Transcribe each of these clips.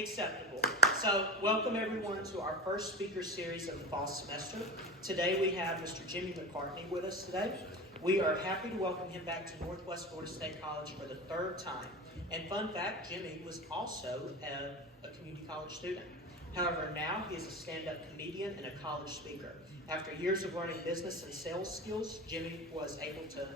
acceptable. So welcome everyone to our first speaker series of the fall semester. Today we have Mr. Jimmy McCartney with us today. We are happy to welcome him back to Northwest Florida State College for the third time. And fun fact, Jimmy was also a community college student. However, now he is a stand-up comedian and a college speaker. After years of learning business and sales skills, Jimmy was able to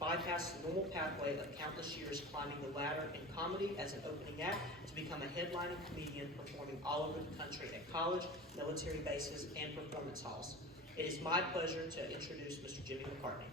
bypass the normal pathway of countless years climbing the ladder in comedy as an opening act to become a headlining comedian performing all over the country at college, military bases, and performance halls. It is my pleasure to introduce Mr. Jimmy McCartney.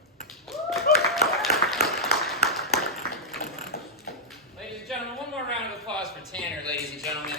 Ladies and gentlemen, one more round of applause for Tanner, ladies and gentlemen.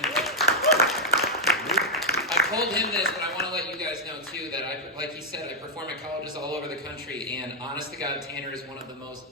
I told him this, but I want to let you guys know too that like he said, I perform at colleges all over the country, and honest to God, Tanner is one of the most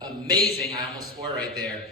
amazing, I almost swore right there,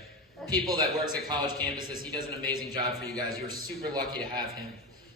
people that works at college campuses. He does an amazing job for you guys. You're super lucky to have him.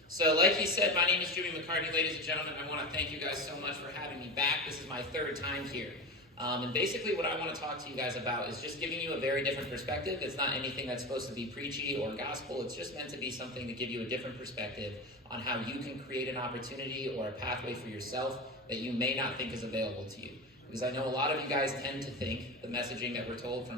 So like he said, my name is Jimmy McCartney, ladies and gentlemen. I want to thank you guys so much for having me back. This is my third time here. And basically what I want to talk to you guys about is just giving you a very different perspective. It's not anything that's supposed to be preachy or gospel. It's just meant to be something to give you a different perspective on how you can create an opportunity or a pathway for yourself that you may not think is available to you. Because I know a lot of you guys tend to think the messaging that we're told from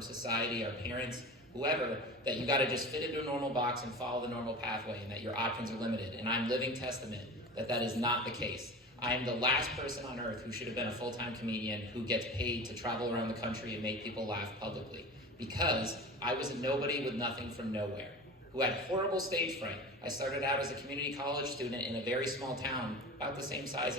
society, our parents, whoever, that you got to just fit into a normal box and follow the normal pathway and that your options are limited. And I'm living testament that that is not the case. I am the last person on earth who should have been a full-time comedian who gets paid to travel around the country and make people laugh publicly. Because I was a nobody with nothing from nowhere, who had horrible stage fright. I started out as a community college student in a very small town, about the same size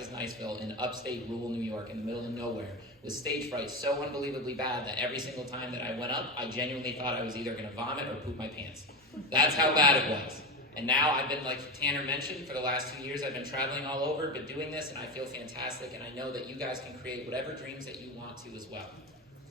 as Niceville, in upstate rural New York, in the middle of nowhere, with stage fright so unbelievably bad that every single time that I went up, I genuinely thought I was either going to vomit or poop my pants. That's how bad it was. And now I've been, like Tanner mentioned, for the last 2 years, I've been traveling all over, but doing this, and I feel fantastic, and I know that you guys can create whatever dreams that you want to as well.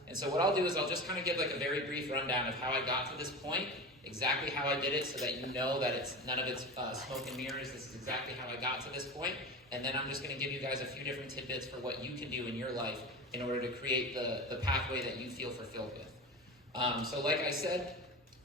And so what I'll do is I'll just kind of give like a very brief rundown of how I got to this point, exactly how I did it, so that you know that it's none of it's smoke and mirrors. This is exactly how I got to this point. And then I'm just going to give you guys a few different tidbits for what you can do in your life in order to create the pathway that you feel fulfilled with. So like I said,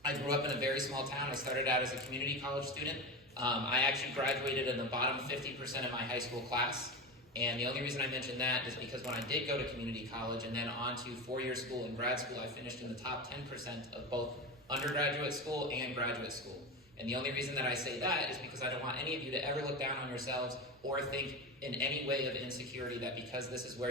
I grew up in a very small town. I started out as a community college student. I actually graduated in the bottom 50% of my high school class. And the only reason I mention that is because when I did go to community college and then on to four-year school and grad school, I finished in the top 10% of both undergraduate school and graduate school. And the only reason that I say that is because I don't want any of you to ever look down on yourselves or think in any way of insecurity that because this is where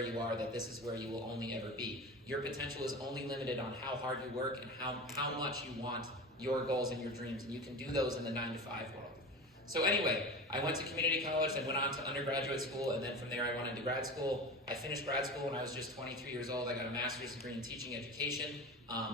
you are, that this is where you will only ever be. Your potential is only limited on how hard you work and how much you want your goals and your dreams, and you can do those in the 9-to-5 world. So anyway, I went to community college, I went on to undergraduate school, and then from there I went into grad school. I finished grad school when I was just 23 years old. I got a master's degree in teaching education.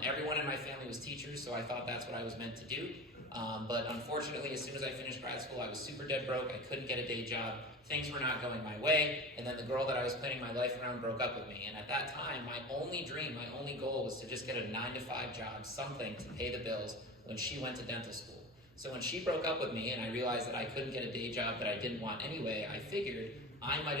Everyone in my family was teachers, so I thought that's what I was meant to do. But unfortunately, as soon as I finished grad school, I was super dead broke. I couldn't get a day job. Things were not going my way. And then the girl that I was planning my life around broke up with me. And at that time, my only dream, my only goal was to just get a 9-to-5 job, something to pay the bills when she went to dental school. So when she broke up with me and I realized that I couldn't get a day job that I didn't want anyway, I figured I might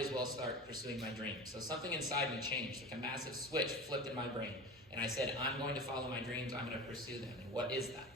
as well start pursuing my dream. So something inside me changed, like a massive switch flipped in my brain. And I said, I'm going to follow my dreams, I'm going to pursue them. And what is that?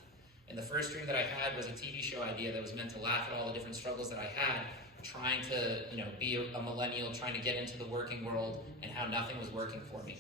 And the first dream that I had was a TV show idea that was meant to laugh at all the different struggles that I had, trying to, be a millennial, trying to get into the working world, and how nothing was working for me.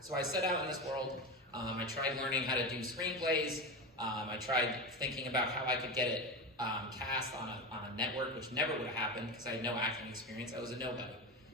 So I set out in this world. I tried learning how to do screenplays. I tried thinking about how I could get it cast on a network, which never would have happened because I had no acting experience. I was a nobody.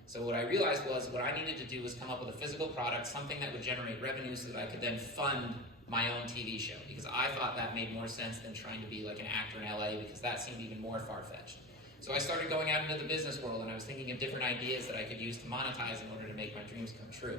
So what I realized was what I needed to do was come up with a physical product, something that would generate revenue so that I could then fund my own TV show, because I thought that made more sense than trying to be like an actor in LA, because that seemed even more far-fetched. So I started going out into the business world, and I was thinking of different ideas that I could use to monetize in order to make my dreams come true.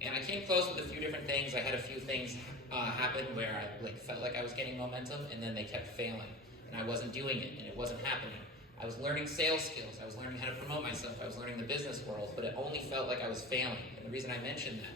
And I came close with a few different things. I had a few things happen where I felt like I was getting momentum, and then they kept failing, and I wasn't doing it, and it wasn't happening. I was learning sales skills. I was learning how to promote myself. I was learning the business world, but it only felt like I was failing. And the reason I mentioned that,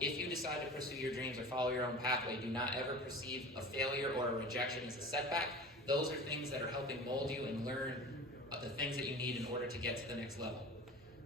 if you decide to pursue your dreams or follow your own pathway, do not ever perceive a failure or a rejection as a setback. Those are things that are helping mold you and learn the things that you need in order to get to the next level.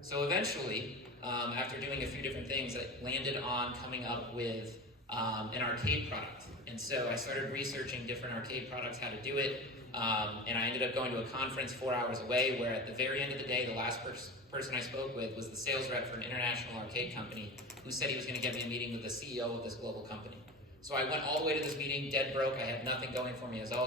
So eventually, after doing a few different things, I landed on coming up with an arcade product. And so I started researching different arcade products, how to do it, and I ended up going to a conference 4 hours away where at the very end of the day, the last person I spoke with was the sales rep for an international arcade company who said he was going to get me a meeting with the CEO of this global company. So I went all the way to this meeting, dead broke. I had nothing going for me. I was all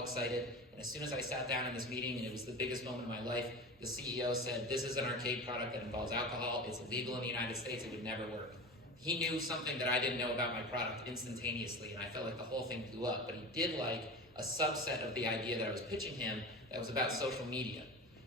excited. And as soon as I sat down in this meeting, and it was the biggest moment of my life, the CEO said, "This is an arcade product that involves alcohol. It's illegal in the United States. It would never work." He knew something that I didn't know about my product instantaneously, and I felt like the whole thing blew up. But he did like a subset of the idea that I was pitching him that was about social media.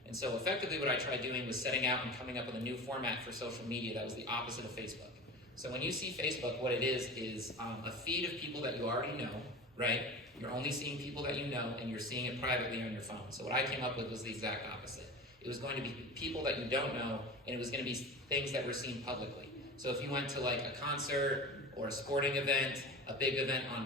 And so effectively what I tried doing was setting out and coming up with a new format for social media that was the opposite of Facebook. So when you see Facebook, what it is a feed of people that you already know, right? You're only seeing people that you know, and you're seeing it privately on your phone. So what I came up with was the exact opposite. It was going to be people that you don't know, and it was going to be things that were seen publicly. So if you went to like a concert or a sporting event, a big event on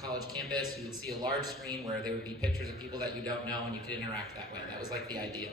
college campus, you would see a large screen where there would be pictures of people that you don't know, and you could interact that way. That was like the idea.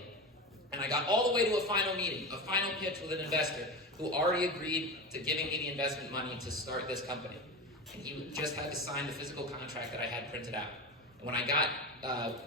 And I got all the way to a final meeting, a final pitch with an investor who already agreed to giving me the investment money to start this company. And he just had to sign the physical contract that I had printed out. And when I got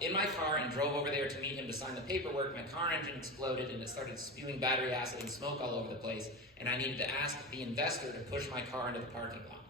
in my car and drove over there to meet him to sign the paperwork, my car engine exploded and it started spewing battery acid and smoke all over the place. And I needed to ask the investor to push my car into the parking lot.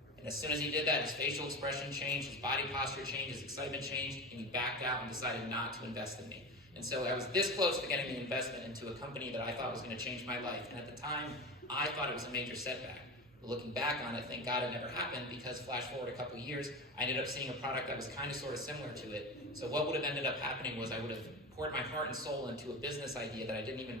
And as soon as he did that, his facial expression changed, his body posture changed, his excitement changed, and he backed out and decided not to invest in me. And so I was this close to getting the investment into a company that I thought was going to change my life. And at the time, I thought it was a major setback. But looking back on it, thank God it never happened, because flash forward a couple years, I ended up seeing a product that was kind of sort of similar to it. So what would have ended up happening was I would have poured my heart and soul into a business idea that I didn't even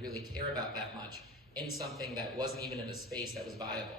really care about that much, in something that wasn't even in a space that was viable.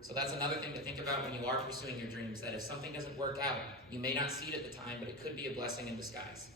So that's another thing to think about when you are pursuing your dreams, that if something doesn't work out, you may not see it at the time, but it could be a blessing in disguise.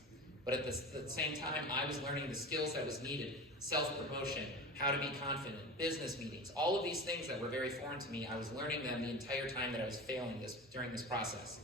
But at the same time, I was learning the skills that was needed, self-promotion, how to be confident, business meetings, all of these things that were very foreign to me. I was learning them the entire time that I was failing during this process.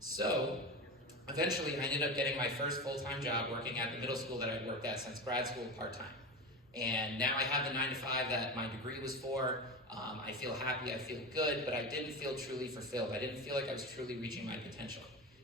So eventually I ended up getting my first full-time job working at the middle school that I'd worked at since grad school part-time. And now I have the 9-to-5 that my degree was for. I feel happy, I feel good, but I didn't feel truly fulfilled. I didn't feel like I was truly reaching my potential.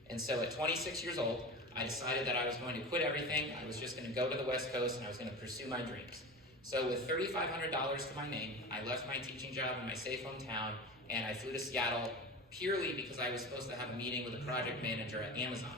And so at 26 years old, I decided that I was going to quit everything. I was just going to go to the West Coast and I was going to pursue my dreams. So with $3,500 to my name, I left my teaching job in my safe hometown and I flew to Seattle purely because I was supposed to have a meeting with a project manager at Amazon.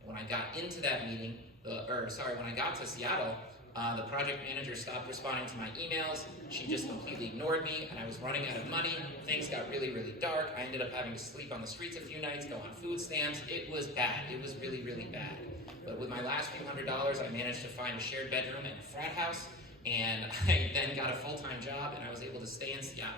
And when I got into that meeting, when I got to Seattle, the project manager stopped responding to my emails. She just completely ignored me, and I was running out of money. Things got really, really dark. I ended up having to sleep on the streets a few nights, go on food stamps. It was bad. It was really, really bad. But with my last few $100s, I managed to find a shared bedroom in a frat house, and I then got a full-time job, and I was able to stay in Seattle.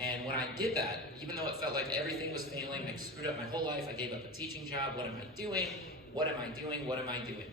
And when I did that, even though it felt like everything was failing, I screwed up my whole life, I gave up a teaching job. What am I doing? What am I doing? What am I doing?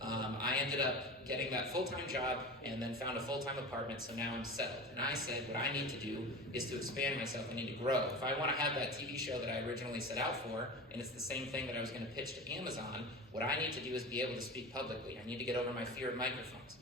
I ended up getting that full-time job and then found a full-time apartment, so now I'm settled. And I said, what I need to do is to expand myself. I need to grow. If I want to have that TV show that I originally set out for, and it's the same thing that I was going to pitch to Amazon, what I need to do is be able to speak publicly. I need to get over my fear of microphones.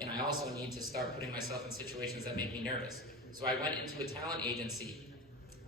And I also need to start putting myself in situations that make me nervous. So I went into a talent agency,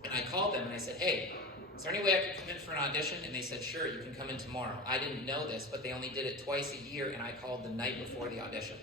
and I called them, and I said, hey, is there any way I could come in for an audition? And they said, sure, you can come in tomorrow. I didn't know this, but they only did it twice a year, and I called the night before the audition.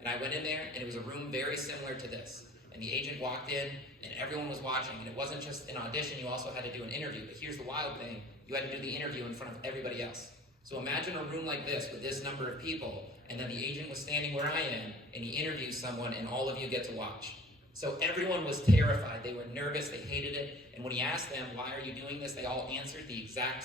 And I went in there, and it was a room very similar to this. And the agent walked in, and everyone was watching. And it wasn't just an audition, you also had to do an interview. But here's the wild thing, you had to do the interview in front of everybody else. So imagine a room like this with this number of people, and then the agent was standing where I am, and he interviews someone, and all of you get to watch. So everyone was terrified. They were nervous. They hated it. And when he asked them, why are you doing this? They all answered the exact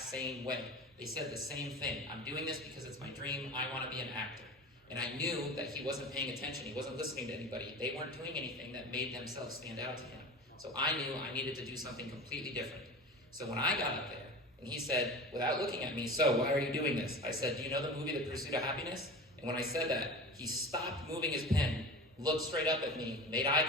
same way. They said the same thing. I'm doing this because it's my dream. I want to be an actor. And I knew that he wasn't paying attention. He wasn't listening to anybody. They weren't doing anything that made themselves stand out to him. So I knew I needed to do something completely different. So when I got up there, and he said, without looking at me, so why are you doing this? I said, do you know the movie The Pursuit of Happiness? And when I said that, he stopped moving his pen, looked straight up at me, made eye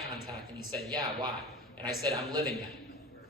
contact, and he said, yeah, why? And I said, I'm living that.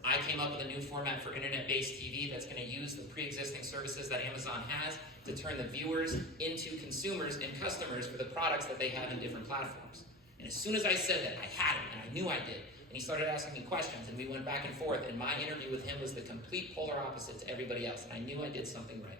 I came up with a new format for internet-based TV that's going to use the pre-existing services that Amazon has to turn the viewers into consumers and customers for the products that they have in different platforms. And as soon as I said that, I had him, and I knew I did. and he started asking me questions, and we went back and forth, and my interview with him was the complete polar opposite to everybody else, and I knew I did something right.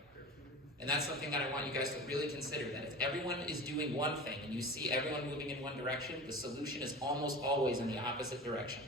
And that's something that I want you guys to really consider, that if everyone is doing one thing and you see everyone moving in one direction, the solution is almost always in the opposite direction.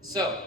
So,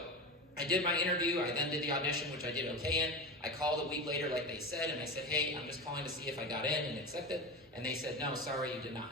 I did my interview, I then did the audition, which I did okay in. I called a week later like they said, and I said, hey, I'm just calling to see if I got in and accepted. And they said, no, sorry, you did not.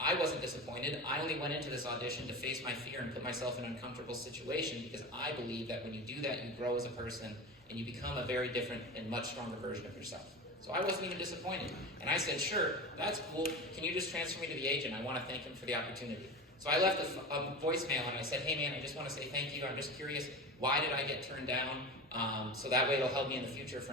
I wasn't disappointed. I only went into this audition to face my fear and put myself in an uncomfortable situation, because I believe that when you do that, you grow as a person and you become a very different and much stronger version of yourself. So I wasn't even disappointed. And I said, sure, that's cool. Can you just transfer me to the agent? I want to thank him for the opportunity. So I left a voicemail and I said, hey man, I just want to say thank you. I'm just curious, why did I get turned down? So that way it'll help me in the future for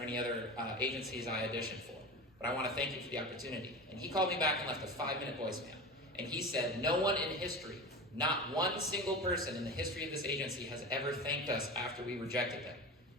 any other agencies I audition for. But I want to thank you for the opportunity. And he called me back and left a 5-minute voicemail. And he said, no one in history, not one single person in the history of this agency has ever thanked us after we rejected them.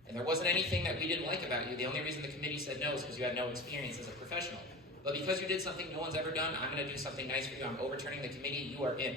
And there wasn't anything that we didn't like about you. The only reason the committee said no is because you had no experience as a professional. But because you did something no one's ever done, I'm going to do something nice for you. I'm overturning the committee. You are in.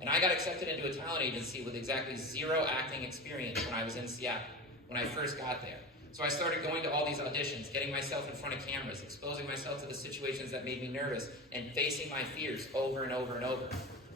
And I got accepted into a talent agency with exactly 0 acting experience when I was in Seattle, when I first got there. So I started going to all these auditions, getting myself in front of cameras, exposing myself to the situations that made me nervous, and facing my fears over and over and over.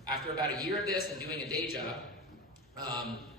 After about a year of this and doing a day job,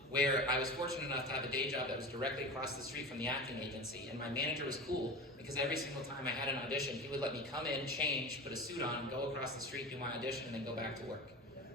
where I was fortunate enough to have a day job that was directly across the street from the acting agency, and my manager was cool because every single time I had an audition, he would let me come in, change, put a suit on, go across the street, do my audition, and then go back to work.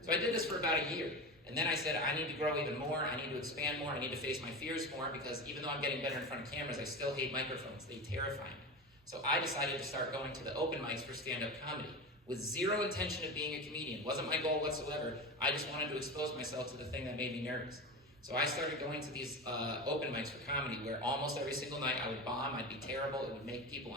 So I did this for about a year, and then I said, I need to grow even more, I need to expand more, I need to face my fears more, because even though I'm getting better in front of cameras, I still hate microphones. They terrify me. So I decided to start going to the open mics for stand-up comedy, with 0 intention of being a comedian. Wasn't my goal whatsoever. I just wanted to expose myself to the thing that made me nervous. So I started going to these open mics for comedy, where almost every single night I would bomb, I'd be terrible, it would make people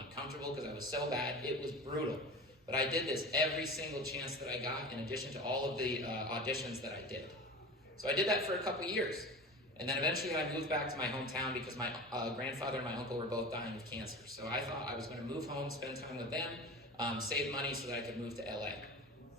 uncomfortable because I was so bad, it was brutal. But I did this every single chance that I got, in addition to all of the auditions that I did. So I did that for a couple years. And then eventually I moved back to my hometown because my grandfather and my uncle were both dying of cancer. So I thought I was going to move home, spend time with them, save money so that I could move to LA.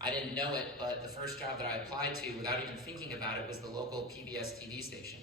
I didn't know it, but the first job that I applied to, without even thinking about it, was the local PBS TV station.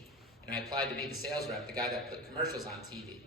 And I applied to be the sales rep, the guy that put commercials on TV.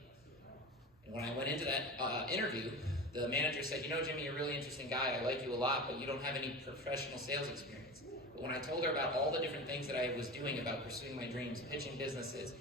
And when I went into that interview, the manager said, you know, Jimmy, you're a really interesting guy, I like you a lot, but you don't have any professional sales experience. But when I told her about all the different things that I was doing about pursuing my dreams, pitching businesses,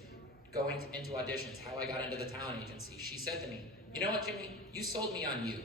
going into auditions, how I got into the talent agency, she said to me, you know what, Jimmy, you sold me on you.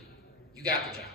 You got the job.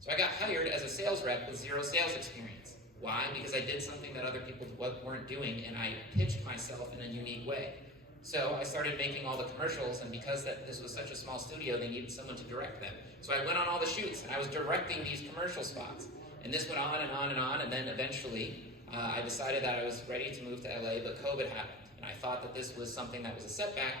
So I got hired as a sales rep with 0 sales experience. Why? Because I did something that other people weren't doing, and I pitched myself in a unique way. So I started making all the commercials, and because this was such a small studio, they needed someone to direct them. So I went on all the shoots, and I was directing these commercial spots. And this went on and on and on, and then eventually I decided that I was ready to move to LA, but COVID happened. And I thought that this was something that was a setback,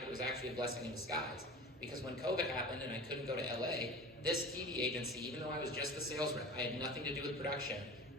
but it was actually a blessing in disguise. Because when COVID happened and I couldn't go to LA, this TV agency, even though I was just the sales rep, I had nothing to do with production,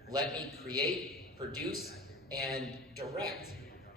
let me create, produce, and direct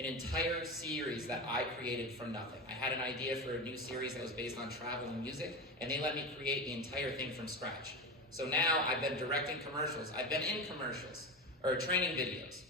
an entire series that I created from nothing. I had an idea for a new series that was based on travel and music, and they let me create the entire thing from scratch. So now I've been directing commercials, I've been in commercials, or training videos,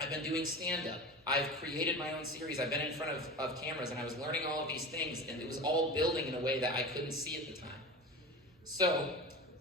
I've been doing stand-up, I've created my own series, I've been in front of cameras, and I was learning all of these things, and it was all building in a way that I couldn't see at the time. So,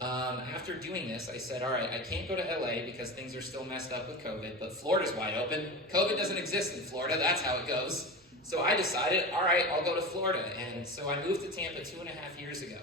after doing this, I said, all right, I can't go to LA because things are still messed up with COVID, but Florida's wide open. COVID doesn't exist in Florida, that's how it goes. So I decided, all right, I'll go to Florida. And so I moved to Tampa 2.5 years ago,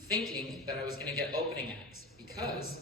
thinking that I was gonna get opening acts, because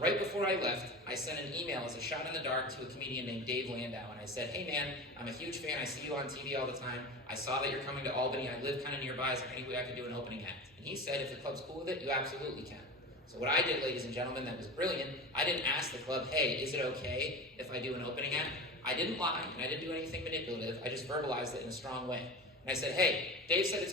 right before I left, I sent an email as a shot in the dark to a comedian named Dave Landau, and I said, hey man, I'm a huge fan, I see you on TV all the time, I saw that you're coming to Albany, I live kind of nearby, is there any way I could do an opening act? And he said, if the club's cool with it, you absolutely can. So what I did, ladies and gentlemen, that was brilliant, I didn't ask the club, hey, is it okay if I do an opening act? I didn't lie, and I didn't do anything manipulative, I just verbalized it in a strong way. And I said, hey, Dave said it's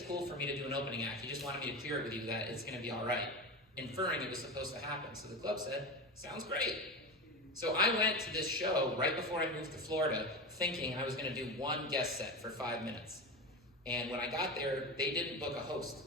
cool for me to do an opening act, he just wanted me to clear it with you that it's gonna be all right, inferring it was supposed to happen. So the club said, sounds great. So I went to this show right before I moved to Florida, thinking I was gonna do one guest set for 5 minutes. And when I got there, they didn't book a host.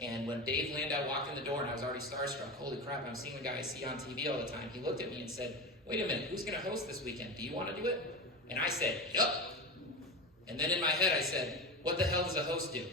And when Dave Landau walked in the door and I was already starstruck, holy crap, I'm seeing the guy I see on TV all the time, he looked at me and said, wait a minute, who's gonna host this weekend? Do you wanna do it? And I said, yup. And then in my head I said, what the hell does a host do?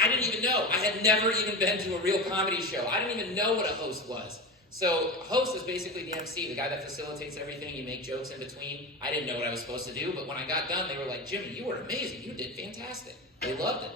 I didn't even know. I had never even been to a real comedy show. I didn't even know what a host was. So a host is basically the MC, the guy that facilitates everything. You make jokes in between. I didn't know what I was supposed to do, but when I got done, they were like, Jimmy, you were amazing. You did fantastic. They loved it.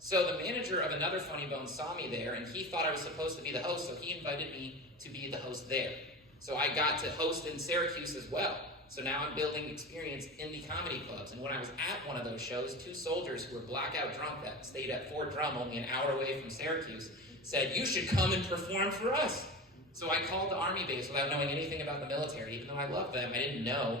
So the manager of another Funny Bone saw me there, and he thought I was supposed to be the host, so he invited me to be the host there. So I got to host in Syracuse as well. So now I'm building experience in the comedy clubs. And when I was at one of those shows, 2 soldiers who were blackout drunk that stayed at Fort Drum, only an hour away from Syracuse, said, you should come and perform for us. So I called the Army base without knowing anything about the military. Even though I loved them, I didn't know.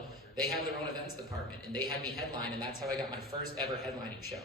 They have their own events department, and they had me headline, and that's how I got my first ever headlining show.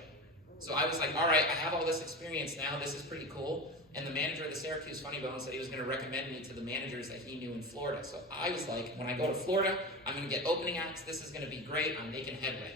So I was like, all right, I have all this experience now. This is pretty cool. And the manager of the Syracuse Funny Bone said he was going to recommend me to the managers that he knew in Florida. So I was like, when I go to Florida, I'm going to get opening acts. This is going to be great. I'm making headway.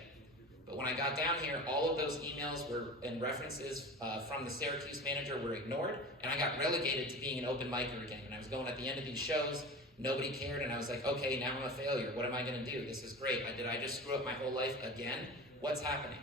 But when I got down here, all of those emails were and references from the Syracuse manager were ignored, and I got relegated to being an open micer again. And I was going at the end of these shows. Nobody cared, and I was like, okay, now I'm a failure. What am I going to do? This is great. Did I just screw up my whole life again? What's happening?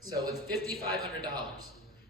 So with $5,500,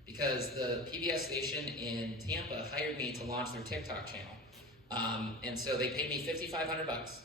because the PBS station in Tampa hired me to launch their TikTok channel. And so they paid me $5,500,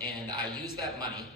and I used that money.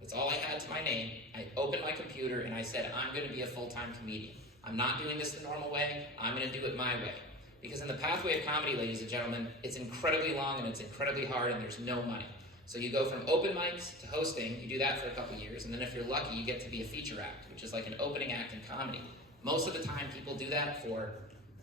That's all I had to my name. I opened my computer and I said, I'm going to be a full-time comedian. I'm not doing this the normal way. I'm going to do it my way. Because in the pathway of comedy, ladies and gentlemen, it's incredibly long and it's incredibly hard and there's no money. So you go from open mics to hosting, you do that for a couple years, and then if you're lucky, you get to be a feature act, which is like an opening act in comedy. Most of the time, people do that for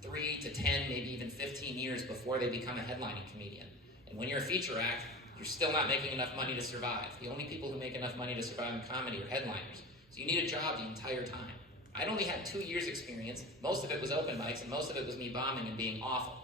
3 to 10, maybe even 15 years before they become a headlining comedian. And when you're a feature act, you're still not making enough money to survive. The only people who make enough money to survive in comedy are headliners. So you need a job the entire time. I'd only had 2 years experience. Most of it was open mics, and most of it was me bombing and being awful.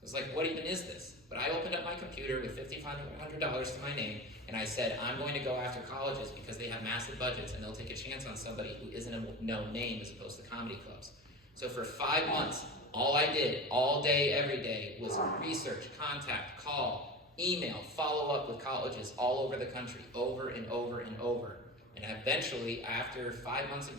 So it's like, what even is this? But I opened up my computer with $5,500 to my name, and I said, I'm going to go after colleges because they have massive budgets, and they'll take a chance on somebody who isn't a known name as opposed to comedy clubs. So for 5 months, all I did, all day, every day, was research, contact, call, email, follow up with colleges all over the country, over and over and over. And eventually, after 5 months of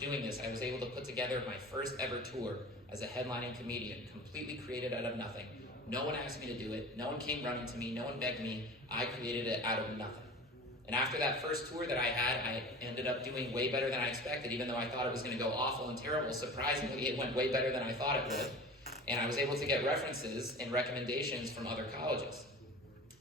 doing this, I was able to put together my first ever tour as a headlining comedian, completely created out of nothing. No one asked me to do it. No one came running to me. No one begged me. I created it out of nothing. And after that first tour that I had, I ended up doing way better than I expected, even though I thought it was going to go awful and terrible. Surprisingly, it went way better than I thought it would. And I was able to get references and recommendations from other colleges.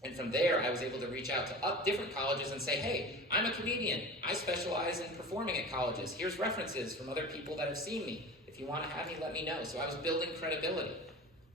And from there, I was able to reach out to different colleges and say, hey, I'm a comedian. I specialize in performing at colleges. Here's references from other people that have seen me. If you want to have me, let me know. So I was building credibility.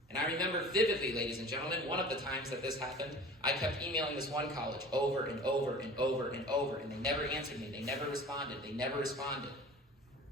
And I remember vividly, ladies and gentlemen, one of the times that this happened, I kept emailing this one college over and over and over and over, and they never answered me. They never responded. They never responded.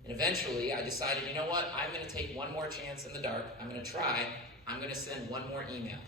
And eventually, I decided, you know what? I'm going to take one more chance in the dark. I'm going to try. I'm going to send one more email.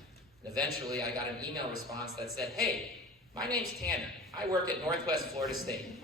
And eventually, I got an email response that said, hey, my name's Tanner. I work at Northwest Florida State.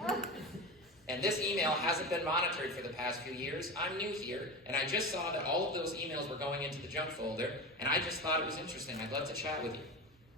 And this email hasn't been monitored for the past few years. I'm new here, and I just saw that all of those emails were going into the junk folder, and I just thought it was interesting. I'd love to chat with you.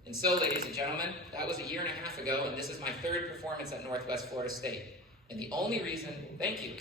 And so, ladies and gentlemen, that was 1.5 years ago, and this is my 3rd performance at Northwest Florida State. And the only reason, thank you.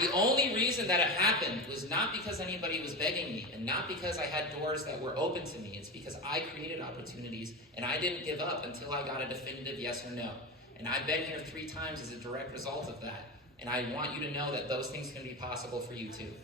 The only reason that it happened was not because anybody was begging me and not because I had doors that were open to me. It's because I created opportunities and I didn't give up until I got a definitive yes or no. And I've been here 3 times as a direct result of that. And I want you to know that those things can be possible for you too.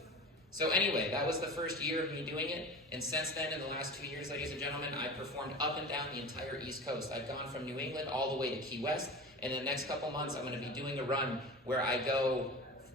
So anyway, that was the first year of me doing it. And since then, in the last 2 years, ladies and gentlemen, I've performed up and down the entire East Coast. I've gone from New England all the way to Key West. And in the next couple months, I'm going to be doing a run where I go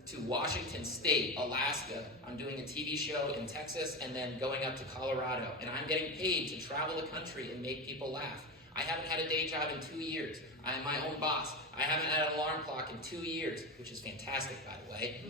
to Washington State, Alaska. I'm doing a TV show in Texas and then going up to Colorado. And I'm getting paid to travel the country and make people laugh. I haven't had a day job in 2 years. I am my own boss. I haven't had an alarm clock in 2 years, which is fantastic, by the way.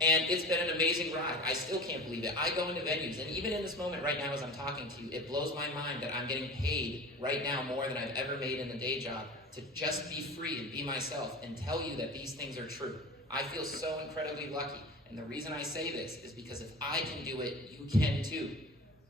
And it's been an amazing ride. I still can't believe it. I go into venues, and even in this moment right now as I'm talking to you, it blows my mind that I'm getting paid right now more than I've ever made in a day job to just be free and be myself and tell you that these things are true. I feel so incredibly lucky. And the reason I say this is because if I can do it, you can too.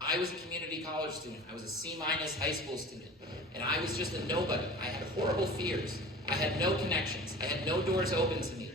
I was a community college student. I was a C- high school student. And I was just a nobody. I had horrible fears. I had no connections. I had no doors open to me.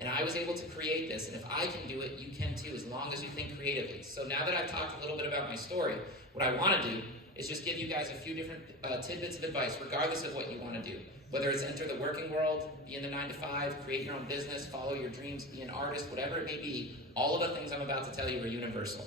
And I was able to create this. And if I can do it, you can too, as long as you think creatively. So now that I've talked a little bit about my story, what I want to do is just give you guys a few different tidbits of advice, regardless of what you want to do. Whether it's enter the working world, be in the 9 to 5, create your own business, follow your dreams, be an artist, whatever it may be, all of the things I'm about to tell you are universal.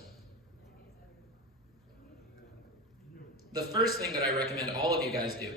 The first thing that I recommend all of you guys do,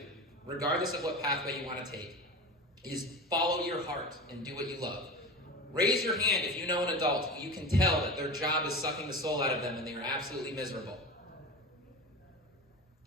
regardless of what pathway you want to take, is follow your heart and do what you love. Raise your hand if you know an adult who you can tell that their job is sucking the soul out of them and they are absolutely miserable.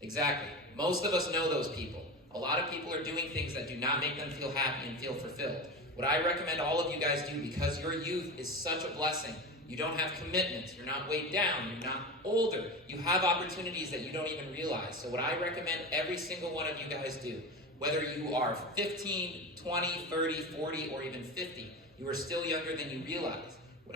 Exactly. Most of us know those people. A lot of people are doing things that do not make them feel happy and feel fulfilled. What I recommend all of you guys do, because your youth is such a blessing, you don't have commitments, you're not weighed down, you're not older, you have opportunities that you don't even realize. So what I recommend every single one of you guys do, whether you are 15, 20, 30, 40, or even 50, you are still younger than you realize. What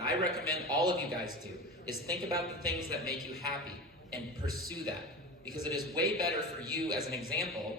I recommend all of you guys do is think about the things that make you happy and pursue that. Because it is way better for you, as an example,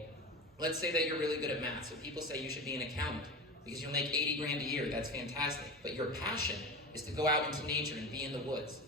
let's say that you're really good at math. So people say you should be an accountant because you'll make 80 grand a year. That's fantastic. But your passion is to go out into nature and be in the woods.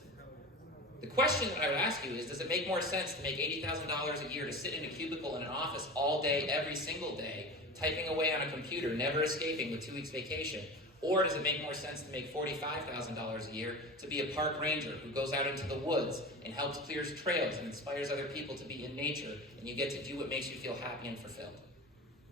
The question that I would ask you is, does it make more sense to make $80,000 a year to sit in a cubicle in an office all day, every single day, typing away on a computer, never escaping with 2 weeks vacation? Or does it make more sense to make $45,000 a year to be a park ranger who goes out into the woods and helps clear trails and inspires other people to be in nature, and you get to do what makes you feel happy and fulfilled?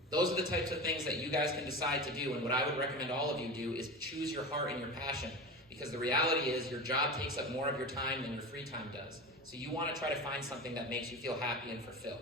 Those are the types of things that you guys can decide to do, and what I would recommend all of you do is choose your heart and your passion, because the reality is your job takes up more of your time than your free time does. So you want to try to find something that makes you feel happy and fulfilled.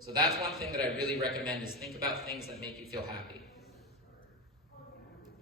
So that's one thing that I really recommend, is think about things that make you feel happy.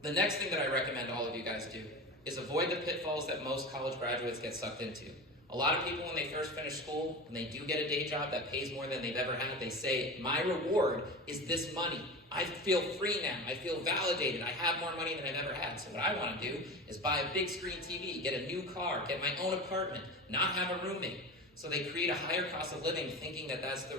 The next thing that I recommend all of you guys do is avoid the pitfalls that most college graduates get sucked into. A lot of people, when they first finish school, and they do get a day job that pays more than they've ever had, they say, my reward is this money. I feel free now. I feel validated. I have more money than I've ever had. So what I want to do is buy a big screen TV, get a new car, get my own apartment, not have a roommate. So they create a higher cost of living thinking that that's the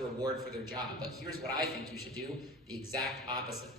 reward for their job. But here's what I think you should do, the exact opposite.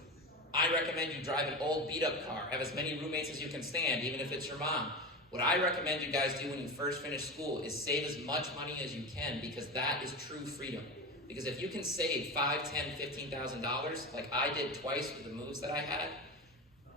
I recommend you drive an old beat-up car, have as many roommates as you can stand, even if it's your mom. What I recommend you guys do when you first finish school is save as much money as you can, because that is true freedom. Because if you can save $5,000, $10,000, $15,000, like I did twice with the moves that I had,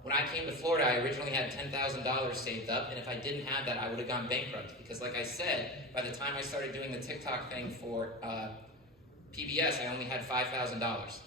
when I came to Florida, I originally had $10,000 saved up, and if I didn't have that, I would have gone bankrupt. Because like I said, by the time I started doing the TikTok thing for PBS, I only had $5,000.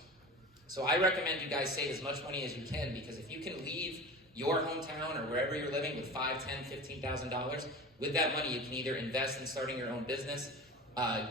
So I recommend you guys save as much money as you can, because if you can leave your hometown or wherever you're living with $5,000, $10,000, $15,000, with that money you can either invest in starting your own business,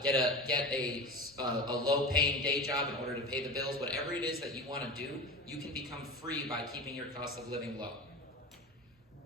get a low-paying day job in order to pay the bills, whatever it is that you want to do, you can become free by keeping your cost of living low.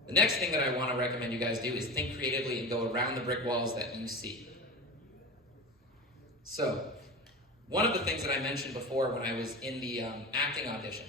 The next thing that I want to recommend you guys do is think creatively and go around the brick walls that you see. So, one of the things that I mentioned before when I was in the acting audition,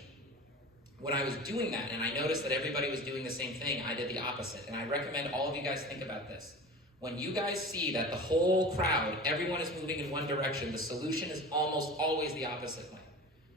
when I was doing that and I noticed that everybody was doing the same thing, I did the opposite. And I recommend all of you guys think about this. When you guys see that the whole crowd, everyone is moving in one direction, the solution is almost always the opposite way.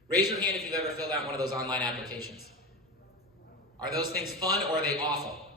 Raise your hand if you've ever filled out one of those online applications. Are those things fun or are they awful?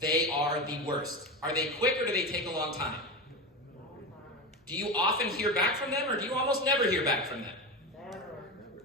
They are the worst. Are they quick or do they take a long time? Do you often hear back from them, or do you almost never hear back from them?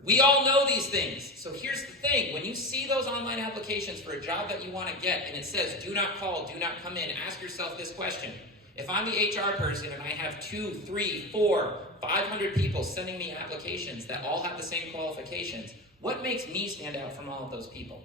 We all know these things. So here's the thing. When you see those online applications for a job that you want to get, and it says, do not call, do not come in, ask yourself this question. If I'm the HR person and I have 2, 3, 4, 500 people sending me applications that all have the same qualifications, what makes me stand out from all of those people?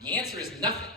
The answer is nothing.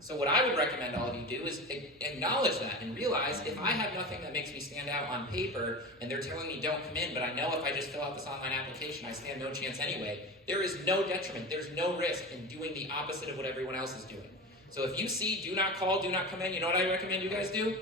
So what I would recommend all of you do is acknowledge that and realize, if I have nothing that makes me stand out on paper and they're telling me don't come in, but I know if I just fill out this online application I stand no chance anyway, there is no detriment, there's no risk in doing the opposite of what everyone else is doing. So if you see do not call, do not come in, you know what I recommend you guys do?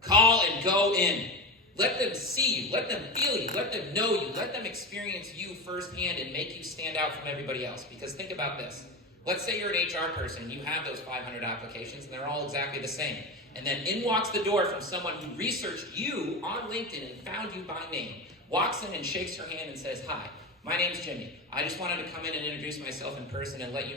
Call and go in. Let them see you, let them feel you, let them know you, let them experience you firsthand and make you stand out from everybody else. Because think about this. Let's say you're an HR person and you have those 500 applications and they're all exactly the same. And then in walks the door from someone who researched you on LinkedIn and found you by name, walks in and shakes your hand and says, "Hi, my name's Jimmy. I just wanted to come in and introduce myself in person and let you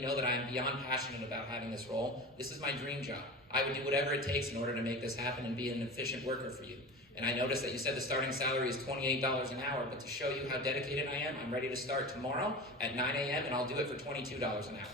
know that I am beyond passionate about having this role. This is my dream job. I would do whatever it takes in order to make this happen and be an efficient worker for you. And I noticed that you said the starting salary is $28 an hour, but to show you how dedicated I am, I'm ready to start tomorrow at 9 a.m. and I'll do it for $22 an hour."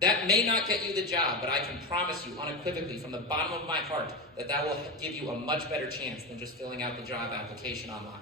That may not get you the job, but I can promise you unequivocally from the bottom of my heart that that will give you a much better chance than just filling out the job application online.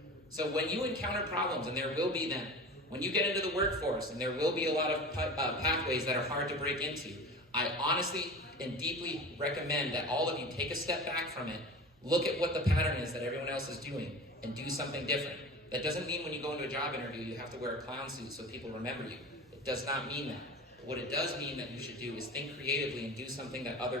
So when you encounter problems, and there will be them, when you get into the workforce, and there will be a lot of pathways that are hard to break into, I honestly and deeply recommend that all of you take a step back from it, look at what the pattern is that everyone else is doing, and do something different. That doesn't mean when you go into a job interview you have to wear a clown suit so people remember you. It does not mean that. What it does mean that you should do is think creatively and do something that other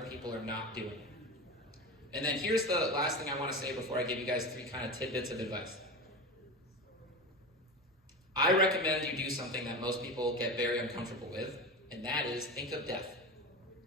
people are not doing. And then here's the last thing I want to say before I give you guys 3 kind of tidbits of advice. I recommend you do something that most people get very uncomfortable with, and that is think of death.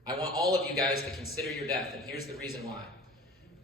I want all of you guys to consider your death, and here's the reason why.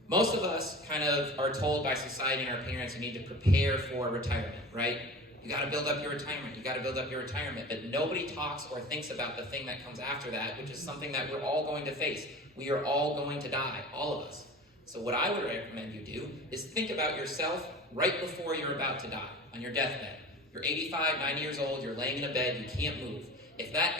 Most of us kind of are told by society and our parents you need to prepare for retirement, right? You got to build up your retirement. You got to build up your retirement. But nobody talks or thinks about the thing that comes after that, which is something that we're all going to face. We are all going to die, all of us. So what I would recommend you do is think about yourself right before you're about to die, on your deathbed. You're 85, 90 years old, you're laying in a bed, you can't move. If that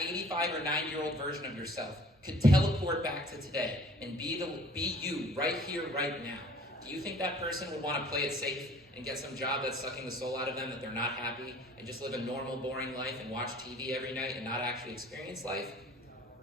85 or 90-year-old version of yourself could teleport back to today and be you right here, right now, do you think that person would want to play it safe and get some job that's sucking the soul out of them, that they're not happy, and just live a normal, boring life and watch TV every night and not actually experience life?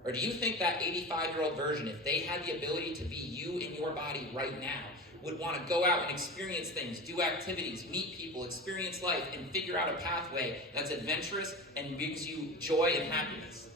Or do you think that 85-year-old version, if they had the ability to be you in your body right now, would want to go out and experience things, do activities, meet people, experience life, and figure out a pathway that's adventurous and brings you joy and happiness?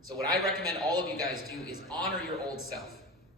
So what I recommend all of you guys do is honor your old self.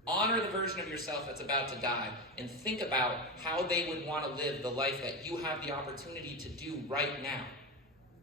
Honor the version of yourself that's about to die, and think about how they would want to live the life that you have the opportunity to do right now.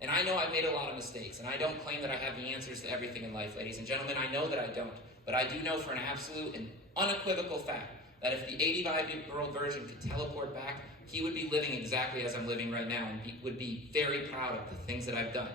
And I know I've made a lot of mistakes, and I don't claim that I have the answers to everything in life, ladies and gentlemen. I know that I don't. But I do know for an absolute and unequivocal fact that if the 85-year-old version could teleport back, he would be living exactly as I'm living right now and would be very proud of the things that I've done.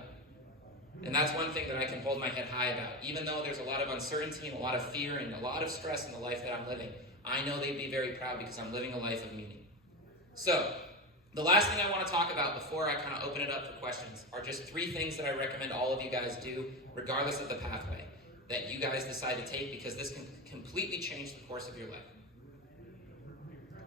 And that's one thing that I can hold my head high about. Even though there's a lot of uncertainty and a lot of fear and a lot of stress in the life that I'm living, I know they'd be very proud because I'm living a life of meaning. So, the last thing I want to talk about before I kind of open it up for questions are just 3 things that I recommend all of you guys do, regardless of the pathway that you guys decide to take, because this can completely change the course of your life.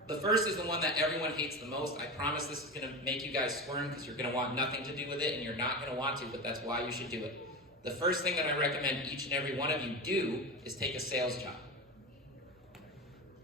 The first is the one that everyone hates the most. I promise this is going to make you guys squirm because you're going to want nothing to do with it and you're not going to want to, but that's why you should do it. The first thing that I recommend each and every one of you do is take a sales job.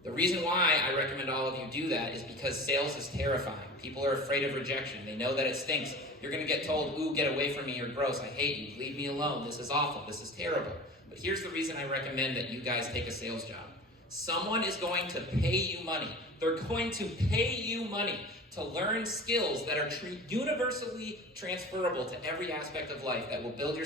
The reason why I recommend all of you do that is because sales is terrifying. People are afraid of rejection. They know that it stinks. You're going to get told, "Ooh, get away from me, you're gross, I hate you, leave me alone, this is awful, this is terrible." But here's the reason I recommend that you guys take a sales job. Someone is going to pay you money. They're going to pay you money to learn skills that are universally transferable to every aspect of life that will build your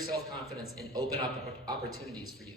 self-confidence and open up opportunities for you.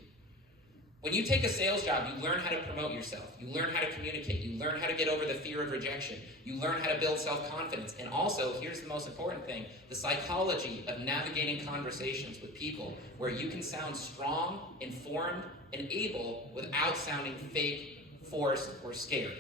When you take a sales job, you learn how to promote yourself. You learn how to communicate. You learn how to get over the fear of rejection. You learn how to build self-confidence. And also, here's the most important thing, the psychology of navigating conversations with people where you can sound strong, informed, and able without sounding fake, forced, or scared.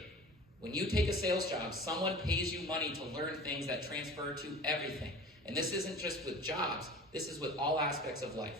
When you take a sales job, someone pays you money to learn things that transfer to everything. And this isn't just with jobs, this is with all aspects of life.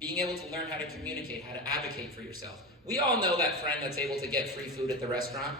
Being able to learn how to communicate, how to advocate for yourself. We all know that friend that's able to get free food at the restaurant.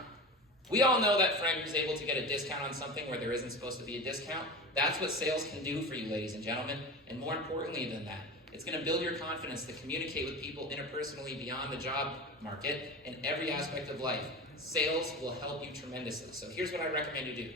We all know that friend who's able to get a discount on something where there isn't supposed to be a discount. That's what sales can do for you, ladies and gentlemen. And more importantly than that, it's going to build your confidence to communicate with people interpersonally beyond the job market in every aspect of life. Sales will help you tremendously. So here's what I recommend you do.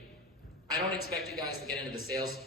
I don't expect you guys to get into the sales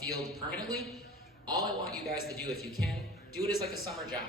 field permanently. All I want you guys to do, if you can, do it as like a summer job,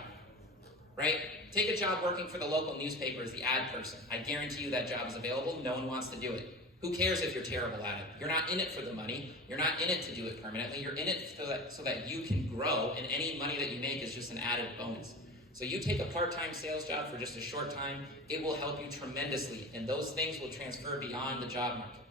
right? Take a job working for the local newspaper as the ad person. I guarantee you that job is available. No one wants to do it. Who cares if you're terrible at it? You're not in it for the money. You're not in it to do it permanently. You're in it so that you can grow, and any money that you make is just an added bonus. So you take a part-time sales job for just a short time, it will help you tremendously, and those things will transfer beyond the job market.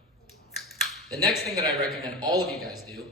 The next thing that I recommend all of you guys do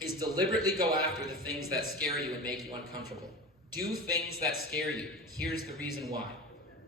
is deliberately go after the things that scare you and make you uncomfortable. Do things that scare you. Here's the reason why.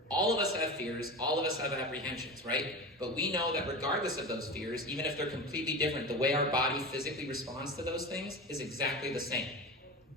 All of us have fears, all of us have apprehensions, right? But we know that regardless of those fears, even if they're completely different, the way our body physically responds to those things is exactly the same.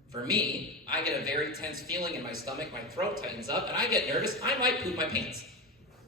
For me, I get a very tense feeling in my stomach, my throat tightens up, and I get nervous, I might poop my pants.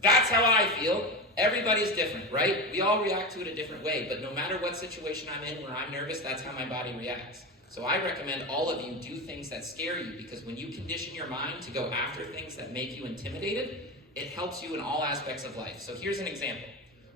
That's how I feel. Everybody's different, right? We all react to it a different way, but no matter what situation I'm in where I'm nervous, that's how my body reacts. So I recommend all of you do things that scare you, because when you condition your mind to go after things that make you intimidated, it helps you in all aspects of life. So here's an example.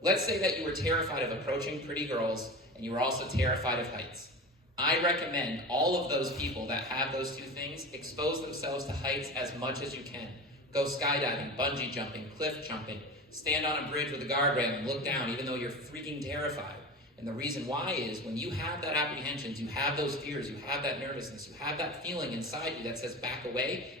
Let's say that you were terrified of approaching pretty girls, and you were also terrified of heights. I recommend all of those people that have those two things expose themselves to heights as much as you can. Go skydiving, bungee jumping, cliff jumping, stand on a bridge with a guardrail and look down even though you're freaking terrified. And the reason why is when you have that apprehensions, you have those fears, you have that nervousness, you have that feeling inside you that says back away,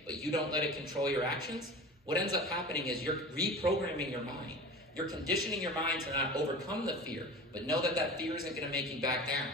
but you don't let it control your actions, what ends up happening is you're reprogramming your mind. You're conditioning your mind to not overcome the fear, but know that that fear isn't going to make you back down.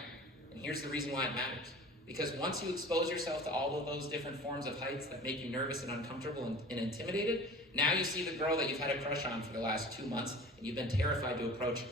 And here's the reason why it matters. Because once you expose yourself to all of those different forms of heights that make you nervous and uncomfortable and intimidated, now you see the girl that you've had a crush on for the last 2 months and you've been terrified to approach her.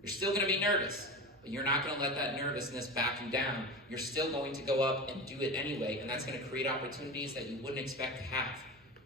You're still going to be nervous, but you're not going to let that nervousness back you down. You're still going to go up and do it anyway, and that's going to create opportunities that you wouldn't expect to have.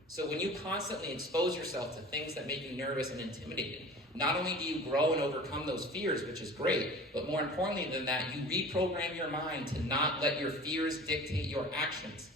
So when you constantly expose yourself to things that make you nervous and intimidated, not only do you grow and overcome those fears, which is great, but more importantly than that, you reprogram your mind to not let your fears dictate your actions.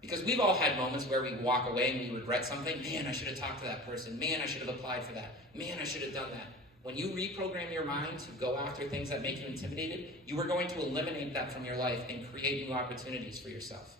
Because we've all had moments where we walk away and we regret something. Man, I should have talked to that person. Man, I should have applied for that. Man, I should have done that. When you reprogram your mind to go after things that make you intimidated, you are going to eliminate that from your life and create new opportunities for yourself.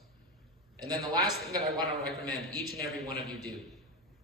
And then the last thing that I want to recommend each and every one of you do,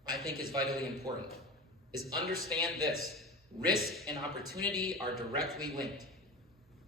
I think is vitally important, is understand this. Risk and opportunity are directly linked.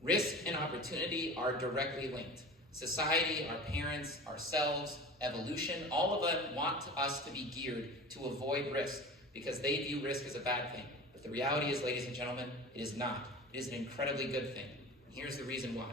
Risk and opportunity are directly linked. Society, our parents, ourselves, evolution, all of them want us to be geared to avoid risk because they view risk as a bad thing. But the reality is, ladies and gentlemen, it is not. It is an incredibly good thing. And here's the reason why.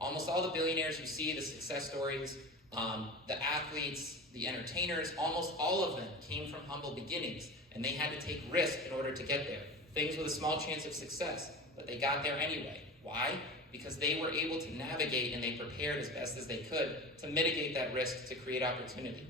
Almost all the billionaires you see, the success stories, the athletes, the entertainers, almost all of them came from humble beginnings, and they had to take risk in order to get there. Things with a small chance of success, but they got there anyway. Why? Because they were able to navigate and they prepared as best as they could to mitigate that risk to create opportunity.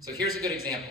So here's a good example.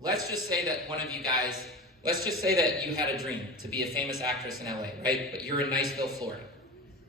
Let's just say that one of you guys, let's just say that you had a dream to be a famous actress in LA, right? But you're in Niceville, Florida.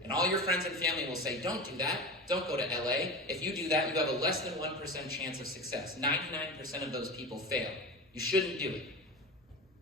And all your friends and family will say, don't do that. Don't go to LA. If you do that, you have a less than 1% chance of success. 99% of those people fail. You shouldn't do it.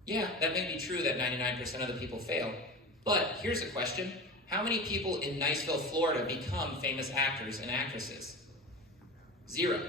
Yeah, that may be true that 99% of the people fail. But here's a question. How many people in Niceville, Florida become famous actors and actresses? 0.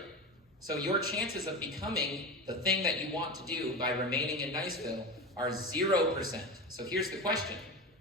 So your chances of becoming the thing that you want to do by remaining in Niceville are 0%. So here's the question.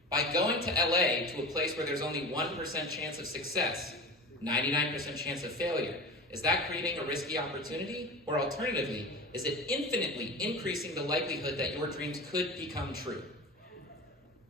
By going to LA, to a place where there's only 1% chance of success, 99% chance of failure, is that creating a risky opportunity? Or alternatively, is it infinitely increasing the likelihood that your dreams could become true?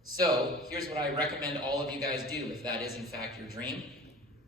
So, here's what I recommend all of you guys do if that is in fact your dream.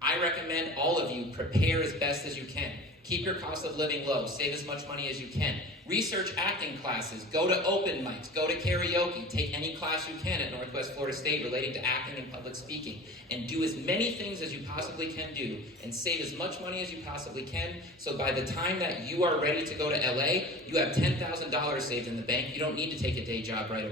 I recommend all of you prepare as best as you can. Keep your cost of living low. Save as much money as you can. Research acting classes. Go to open mics. Go to karaoke. Take any class you can at Northwest Florida State relating to acting and public speaking. And do as many things as you possibly can do. And save as much money as you possibly can. So by the time that you are ready to go to LA, you have $10,000 saved in the bank. You don't need to take a day job right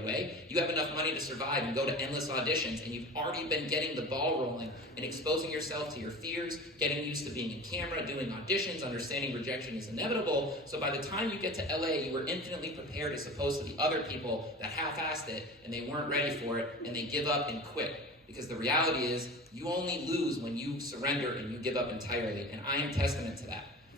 away. You have enough money to survive and go to endless auditions. And you've already been getting the ball rolling and exposing yourself to your fears, getting used to being in camera, doing auditions, understanding rejection is inevitable. So by the time you get to LA, you were infinitely prepared as opposed to the other people that half-assed it and they weren't ready for it and they give up and quit. Because the reality is, you only lose when you surrender and you give up entirely. And I am testament to that.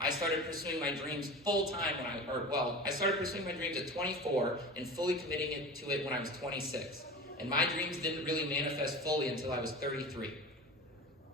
I started pursuing my dreams full-time I started pursuing my dreams at 24 and fully committing to it when I was 26. And my dreams didn't really manifest fully until I was 33.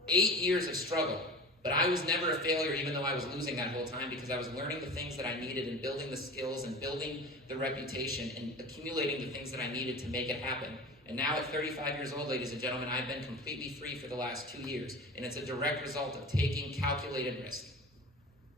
8 years of struggle. But I was never a failure, even though I was losing that whole time, because I was learning the things that I needed and building the skills and building the reputation and accumulating the things that I needed to make it happen. And now at 35 years old, ladies and gentlemen, I've been completely free for the last 2 years. And it's a direct result of taking calculated risk.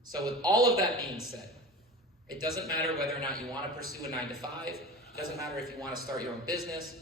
So with all of that being said, it doesn't matter whether or not you want to pursue a 9-to-5. It doesn't matter if you want to start your own business,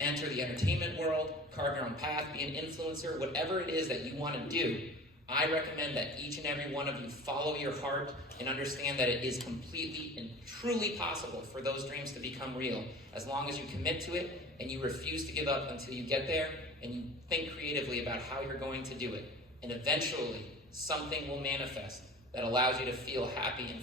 enter the entertainment world, carve your own path, be an influencer, whatever it is that you want to do. I recommend that each and every one of you follow your heart and understand that it is completely and truly possible for those dreams to become real, as long as you commit to it and you refuse to give up until you get there and you think creatively about how you're going to do it. And eventually, something will manifest that allows you to feel happy and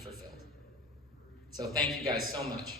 fulfilled. So thank you guys so much.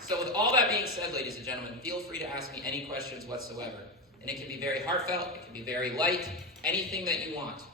So with all that being said, ladies and gentlemen, feel free to ask me any questions whatsoever. And it can be very heartfelt, it can be very light, anything that you want.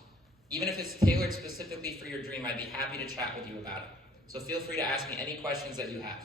Even if it's tailored specifically for your dream, I'd be happy to chat with you about it. So feel free to ask me any questions that you have.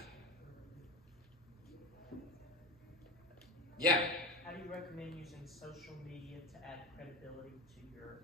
Yeah? How do you recommend using social media to add credibility to your,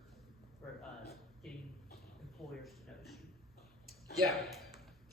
for getting employers to notice you? Yeah.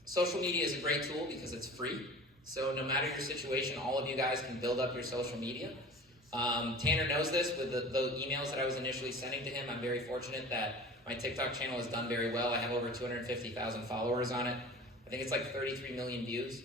Social media is a great tool because it's free. So no matter your situation, all of you guys can build up your social media. Tanner knows this with the emails that I was initially sending to him. I'm very fortunate that my TikTok channel has done very well. I have over 250,000 followers on it. I think it's like 33 million views.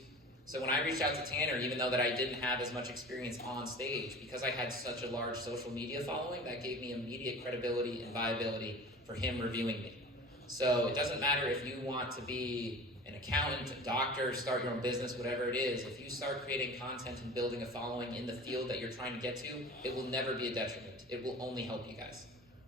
So when I reached out to Tanner, even though that I didn't have as much experience on stage, because I had such a large social media following, that gave me immediate credibility and viability for him reviewing me. So it doesn't matter if you want to be an accountant, a doctor, start your own business, whatever it is. If you start creating content and building a following in the field that you're trying to get to, it will never be a detriment. It will only help you guys.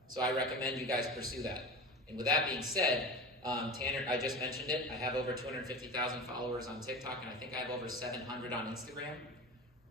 So I recommend you guys pursue that. And with that being said, Tanner, I just mentioned it. I have over 250,000 followers on TikTok, and I think I have over 700 on Instagram.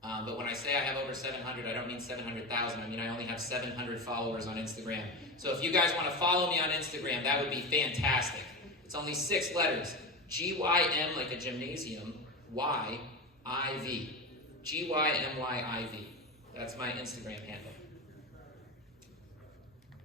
But when I say I have over 700, I don't mean 700,000. I mean I only have 700 followers on Instagram. So if you guys want to follow me on Instagram, that would be fantastic. It's only 6 letters. G-Y-M, like a gymnasium, Y-I-V. G-Y-M-Y-I-V. That's my Instagram handle.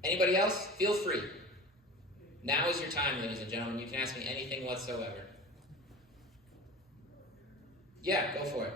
Anybody else? Feel free. Now is your time, ladies and gentlemen. You can ask me anything whatsoever. Yeah, go for it.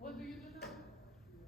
What do you do now?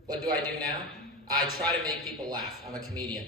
What do I do now? I try to make people laugh. I'm a comedian.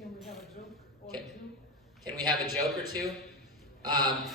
Can we have a joke or two? Can we have a joke or two?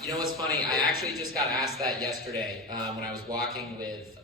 You know what's funny? I actually just got asked that yesterday when I was walking with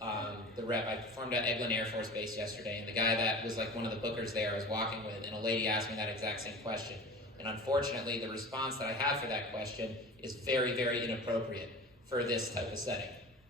the rep. I performed at Eglin Air Force Base yesterday, and the guy that was like one of the bookers there I was walking with, and a lady asked me that exact same question. And unfortunately, the response that I have for that question is very, very inappropriate for this type of setting.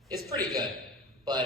It's pretty good, but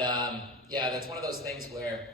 yeah, that's one of those things where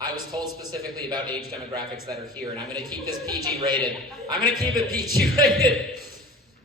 I was told specifically about age demographics that are here, and I'm going to keep this PG rated. I'm going to keep it PG rated.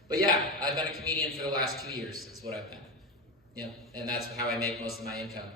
But yeah, I've been a comedian for the last 2 years. That's what I've been. Yeah, and that's how I make most of my income.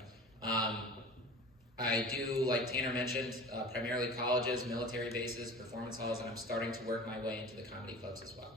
I do, like Tanner mentioned, primarily colleges, military bases, performance halls, and I'm starting to work my way into the comedy clubs as well.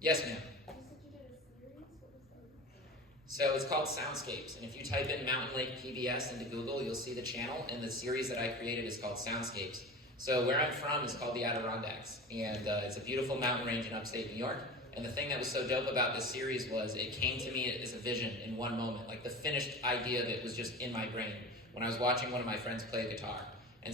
Yes, ma'am. You said you did a series? What was that? So it's called Soundscapes, and if you type in Mountain Lake PBS into Google, you'll see the channel, and the series that I created is called Soundscapes. So where I'm from is called the Adirondacks, and it's a beautiful mountain range in upstate New York. And the thing that was so dope about this series was it came to me as a vision in one moment. Like the finished idea of it was just in my brain when I was watching one of my friends play guitar. And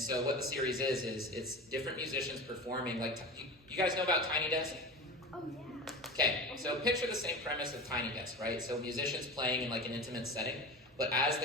so what the series is it's different musicians performing. Like you guys know about Tiny Desk? Oh, yeah. Okay, so picture the same premise of Tiny Desk, right? So musicians playing in like an intimate setting, but as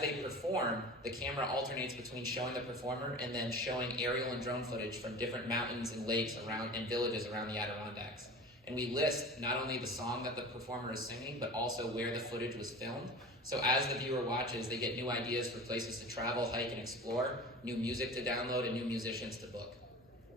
they perform, the camera alternates between showing the performer and then showing aerial and drone footage from different mountains and lakes around and villages around the Adirondacks. And we list not only the song that the performer is singing, but also where the footage was filmed. So as the viewer watches, they get new ideas for places to travel, hike, and explore, new music to download, and new musicians to book.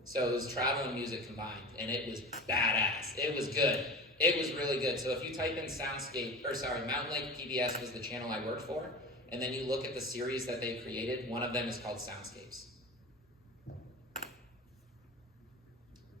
So it was travel and music combined, and it was badass. It was good. It was really good. So if you type in Mountain Lake PBS was the channel I worked for, and then you look at the series that they created, one of them is called Soundscapes.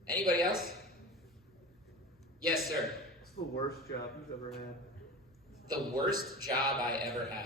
Anybody else? Yes, sir. What's the worst job you've ever had? The worst job I ever had.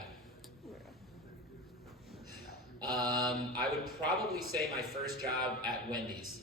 I would probably say my first job at Wendy's.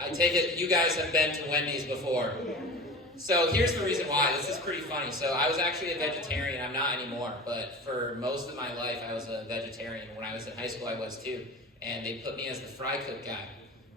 I take it you guys have been to Wendy's before. So here's the reason why. This is pretty funny. So I was actually a vegetarian. I'm not anymore, but for most of my life I was a vegetarian. When I was in high school I was too. And they put me as the fry cook guy.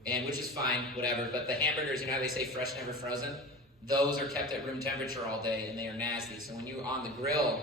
And which is fine, whatever. But the hamburgers, you know how they say fresh, never frozen? Those are kept at room temperature all day and they are nasty. So when you're on the grill,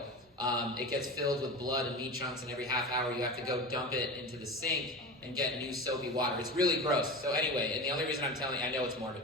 it gets filled with blood and meat chunks, and every half hour you have to go dump it into the sink and get new soapy water. It's really gross. So anyway, and the only reason I'm telling you, I know it's morbid.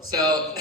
So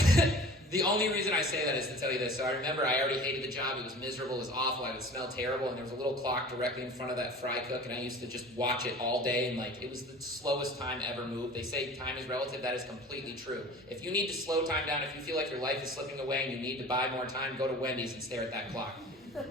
the only reason I say that is to tell you this. So I remember I already hated the job. It was miserable. It was awful. I would smell terrible. And there was a little clock directly in front of that fry cook, and I used to just watch it all day. And like, it was the slowest time ever moved. They say time is relative. That is completely true. If you need to slow time down, if you feel like your life is slipping away and you need to buy more time, go to Wendy's and stare at that clock.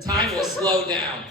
Time will slow down.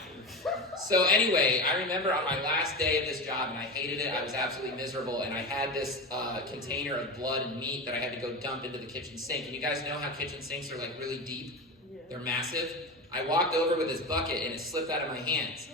So anyway, I remember on my last day of this job, and I hated it, I was absolutely miserable, and I had this container of blood and meat that I had to go dump into the kitchen sink. And you guys know how kitchen sinks are like really deep? They're massive. I walked over with this bucket and it slipped out of my hands.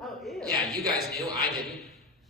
Oh, ew. Yeah, you guys knew, I didn't.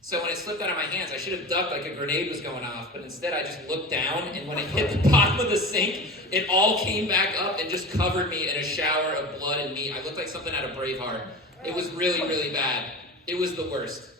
So when it slipped out of my hands, I should have ducked like a grenade was going off, but instead I just looked down, and when it hit the bottom of the sink, it all came back up and just covered me in a shower of blood and meat. I looked like something out of Braveheart. It was really, really bad. It was the worst.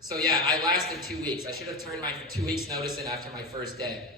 So yeah, I lasted 2 weeks. I should have turned my 2 weeks notice in after my first day.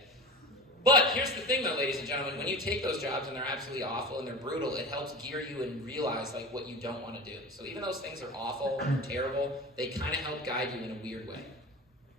But here's the thing though, ladies and gentlemen, when you take those jobs and they're absolutely awful and they're brutal, it helps gear you and realize like what you don't want to do. So even those things are awful and terrible, they kind of help guide you in a weird way.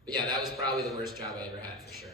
But yeah, that was probably the worst job I ever had for sure.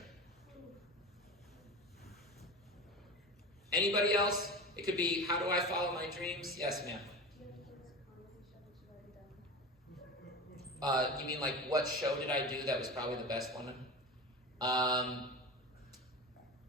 Anybody else? It could be, how do I follow my dreams? Yes, ma'am. You mean like what show did I do that was probably the best one?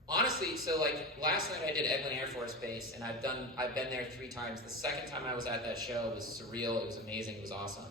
Honestly, so like last night I did Eglin Air Force Base, and I've been there 3 times. The second time I was at that show was surreal. It was amazing. It was awesome.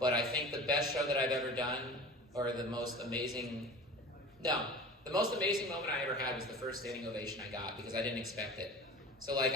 But I think the best show that I've ever done, or the most amazing moment I ever had was the first standing ovation I got, because I didn't expect it. So like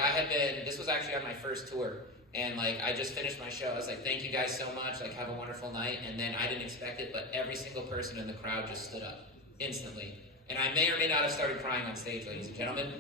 this was actually on my first tour. And like, I just finished my show. I was like, thank you guys so much. Like, have a wonderful night. And then I didn't expect it, but every single person in the crowd just stood up instantly. And I may or may not have started crying on stage, ladies and gentlemen,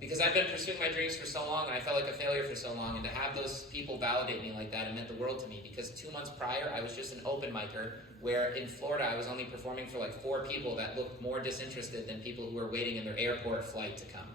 because I've been pursuing my dreams for so long, and I felt like a failure for so long. And to have those people validate me like that, it meant the world to me. Because 2 months prior, I was just an open micer, where in Florida, I was only performing for like 4 people that looked more disinterested than people who were waiting in their airport flight to come.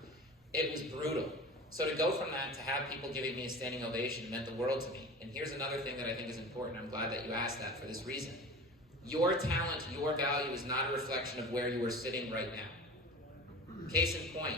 It was brutal. So to go from that to have people giving me a standing ovation meant the world to me. And here's another thing that I think is important. I'm glad that you asked that for this reason. Your talent, your value is not a reflection of where you are sitting right now. Case in point,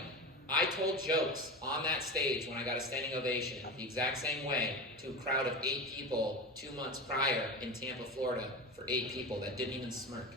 I told jokes on that stage when I got a standing ovation the exact same way to a crowd of 8 people 2 months prior in Tampa, Florida, for 8 people that didn't even smirk.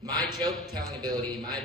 My joke-telling ability, my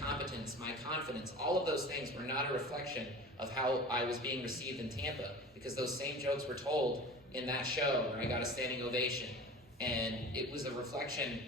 competence, my confidence, all of those things were not a reflection of how I was being received in Tampa, because those same jokes were told in that show where I got a standing ovation. And it was a reflection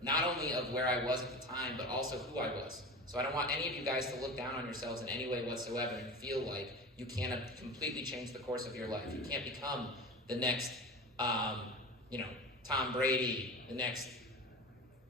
not only of where I was at the time, but also who I was. So I don't want any of you guys to look down on yourselves in any way whatsoever and feel like you can't completely change the course of your life. You can't become the next, Tom Brady, the next,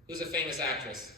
who's a famous actress?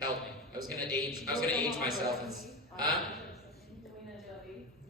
Help me. I was gonna age myself.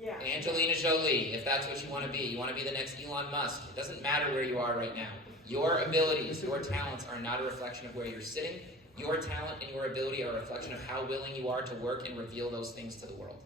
Yeah. Angelina Jolie, if that's what you want to be. You want to be the next Elon Musk. It doesn't matter where you are right now. Your abilities, your talents are not a reflection of where you're sitting. Your talent and your ability are a reflection of how willing you are to work and reveal those things to the world.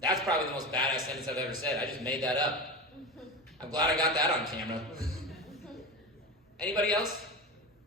That's probably the most badass sentence I've ever said. I just made that up. I'm glad I got that on camera. Anybody else?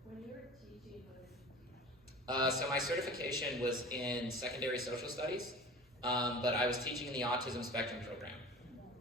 When you were teaching, So my certification was in secondary social studies, but I was teaching in the autism spectrum program.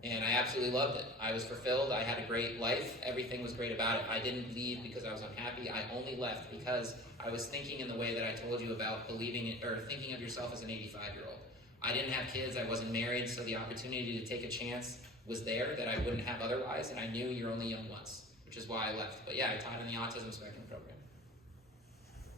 And I absolutely loved it. I was fulfilled. I had a great life. Everything was great about it. I didn't leave because I was unhappy. I only left because I was thinking in the way that I told you about thinking of yourself as an 85-year-old. I didn't have kids. I wasn't married, so the opportunity to take a chance was there that I wouldn't have otherwise, and I knew you're only young once, which is why I left. But yeah, I taught in the autism spectrum program.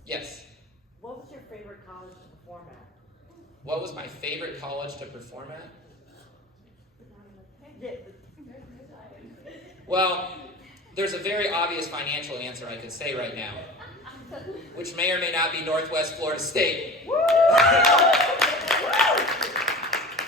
Yes? What was your favorite college to perform at? What was my favorite college to perform at? Yeah, Well, there's a very obvious financial answer I could say right now, which may or may not be Northwest Florida State.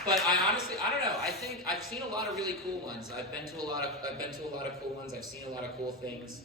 But I don't know. I think I've seen a lot of really cool ones. I've been to a lot of cool ones. I've seen a lot of cool things.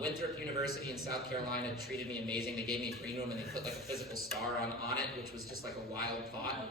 Winthrop University in South Carolina treated me amazing. They gave me a green room and they put like a physical star on it, which was just like a wild thought.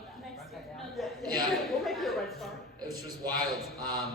Yeah. We'll make you a red star. Which was wild.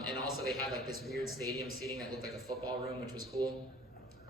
And also they had like this weird stadium seating that looked like a football room, which was cool.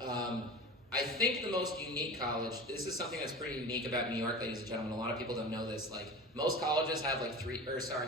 I think the most unique college, this is something that's pretty unique about New York, ladies and gentlemen. A lot of people don't know this. Like, most colleges have like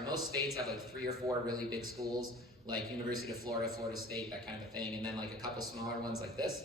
most states have like 3 or 4 really big schools, like University of Florida, Florida State, that kind of thing, and then like a couple smaller ones like this.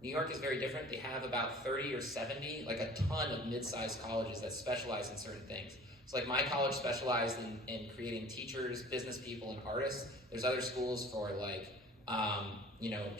New York is very different. They have about 30 or 70, like a ton of mid-sized colleges that specialize in certain things. So like my college specialized in creating teachers, business people, and artists. There's other schools for like,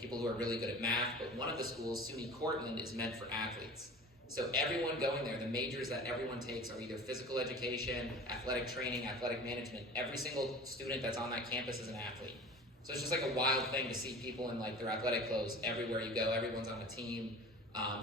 people who are really good at math, but one of the schools, SUNY Cortland, is meant for athletes. So everyone going there, the majors that everyone takes are either physical education, athletic training, athletic management. Every single student that's on that campus is an athlete. So it's just like a wild thing to see people in like their athletic clothes everywhere you go. Everyone's on a team.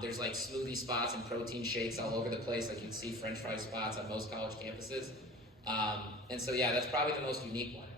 There's like smoothie spots and protein shakes all over the place. Like you'd see French fry spots on most college campuses. And so yeah, that's probably the most unique one.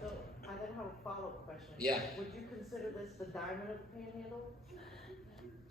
So I then have a follow-up question. Yeah. Would you consider this the diamond of the Panhandle?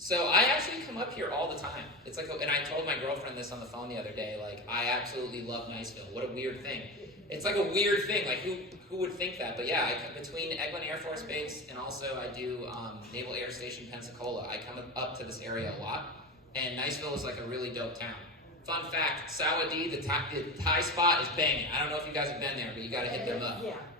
So I actually come up here all the time. It's like, and I told my girlfriend this on the phone the other day. Like, I absolutely love Niceville. What a weird thing. It's like a weird thing. Like, who would think that? But yeah, between Eglin Air Force Base and also I do Naval Air Station Pensacola, I come up to this area a lot. And Niceville is like a really dope town. Fun fact: Sawadee, the Thai spot is banging. I don't know if you guys have been there, but you got to hit them up. Yeah.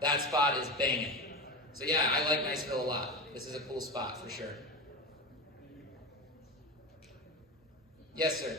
That spot is banging. So yeah, I like Niceville a lot. This is a cool spot for sure. Yes, sir.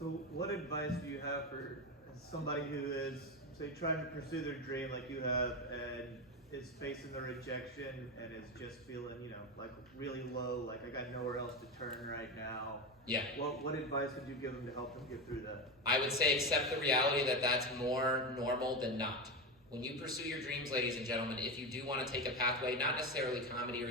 So what advice do you have for somebody who is, say, trying to pursue their dream like you have and is facing the rejection and is just feeling, like really low, like I got nowhere else to turn right now? Yeah. What advice would you give them to help them get through that? I would say accept the reality that that's more normal than not. When you pursue your dreams, ladies and gentlemen, if you do want to take a pathway, not necessarily comedy or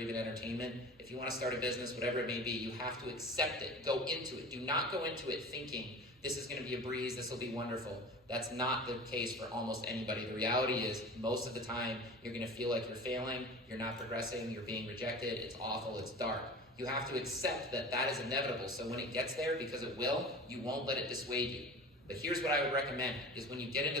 even entertainment, if you want to start a business, whatever it may be, you have to accept it. Go into it. Do not go into it thinking, this is going to be a breeze, this will be wonderful. That's not the case for almost anybody. The reality is, most of the time, you're going to feel like you're failing, you're not progressing, you're being rejected, it's awful, it's dark. You have to accept that that is inevitable, so when it gets there, because it will, you won't let it dissuade you. But here's what I would recommend, is when you get into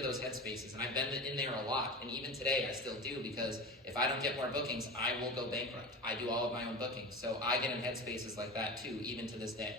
those headspaces, and I've been in there a lot, and even today I still do, because if I don't get more bookings, I will go bankrupt. I do all of my own bookings, so I get in headspaces like that too, even to this day.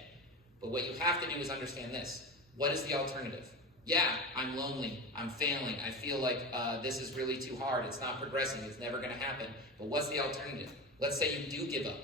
But what you have to do is understand this. What is the alternative? Yeah, I'm lonely, I'm failing, I feel like this is really too hard, it's not progressing, it's never gonna happen. But what's the alternative? Let's say you do give up.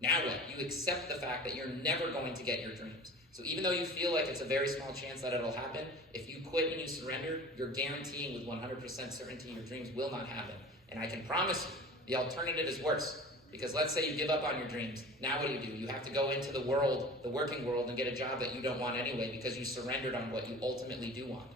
Now what? You accept the fact that you're never going to get your dreams. So even though you feel like it's a very small chance that it'll happen, if you quit and you surrender, you're guaranteeing with 100% certainty your dreams will not happen. And I can promise you, the alternative is worse. Because let's say you give up on your dreams. Now what do? You have to go into the world, the working world, and get a job that you don't want anyway because you surrendered on what you ultimately do want.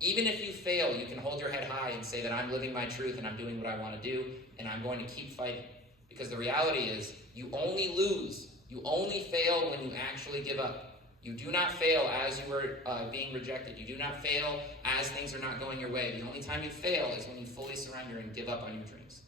Even if you fail, you can hold your head high and say that I'm living my truth and I'm doing what I want to do and I'm going to keep fighting. Because the reality is, you only lose, you only fail when you actually give up. You do not fail as you were being rejected. You do not fail as things are not going your way. The only time you fail is when you fully surrender and give up on your dreams.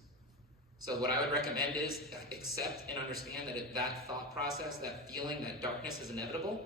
So what I would recommend is accept and understand that that thought process, that feeling, that darkness is inevitable.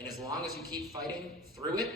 And as long as you keep fighting through it,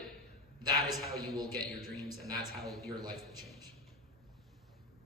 that is how you will get your dreams, and that's how your life will change.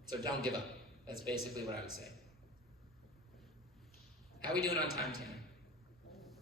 So don't give up. That's basically what I would say. How are we doing on time, Tanner?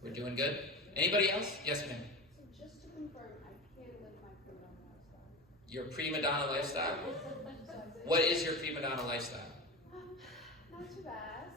We're doing good? Anybody else? Yes, ma'am. So just to confirm, I can live my prima donna lifestyle. Your prima donna lifestyle? What is your prima donna lifestyle? Not too bad.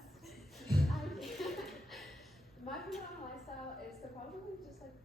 My prima donna lifestyle is to probably just like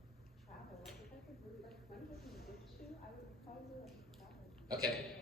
travel. Like if I could really like money was an issue, I would probably like travel. Okay.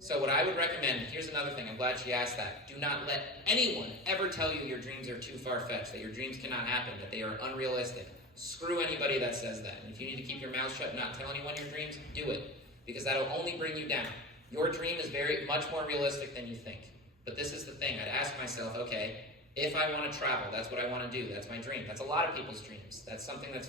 So what I would recommend, here's another thing, I'm glad she asked that. Do not let anyone ever tell you your dreams are too far-fetched, that your dreams cannot happen, that they are unrealistic. Screw anybody that says that. And if you need to keep your mouth shut and not tell anyone your dreams, do it. Because that'll only bring you down. Your dream is much more realistic than you think. But this is the thing, I'd ask myself, okay, if I want to travel, that's what I want to do, that's my dream. That's a lot of people's dreams. That's something that's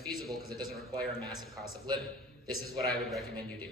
feasible because it doesn't require a massive cost of living. This is what I would recommend you do.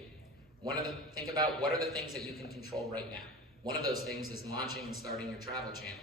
Think about what are the things that you can control right now. One of those things is launching and starting your travel channel.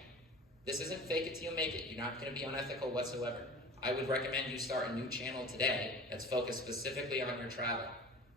This isn't fake it till you make it. You're not going to be unethical whatsoever. I would recommend you start a new channel today that's focused specifically on your travel.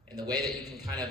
And the way that you can kind of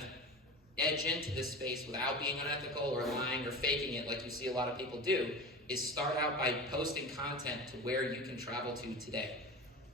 edge into this space without being unethical or lying or faking it like you see a lot of people do is start out by posting content to where you can travel to today.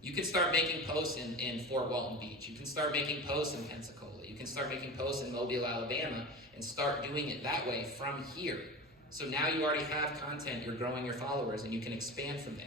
You can start making posts in Fort Walton Beach. You can start making posts in Pensacola. You can start making posts in Mobile, Alabama, and start doing it that way from here. So now you already have content, you're growing your followers, and you can expand from there.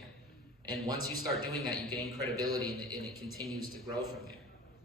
And once you start doing that, you gain credibility, and it continues to grow from there.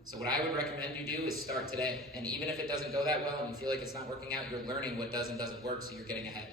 So what I would recommend you do is start today. And even if it doesn't go that well and you feel like it's not working out, you're learning what does and doesn't work, so you're getting ahead.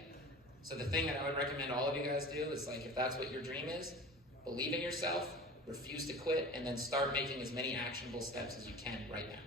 So the thing that I would recommend all of you guys do is, like, if that's what your dream is, believe in yourself, refuse to quit, and then start making as many actionable steps as you can right now.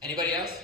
Anybody else?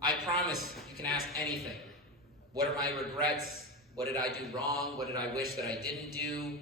I promise you can ask anything. What are my regrets? What did I do wrong? What did I wish that I didn't do?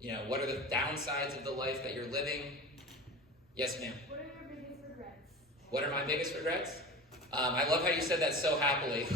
You know, what are the downsides of the life that you're living? Yes, ma'am. What are your biggest regrets? What are my biggest regrets? I love how you said that so happily.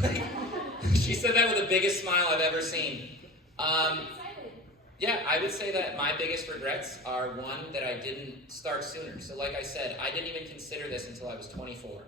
She said that with the biggest smile I've ever seen. I'm excited. Yeah, I would say that my biggest regrets are, one, that I didn't start sooner. So like I said, I didn't even consider this until I was 24.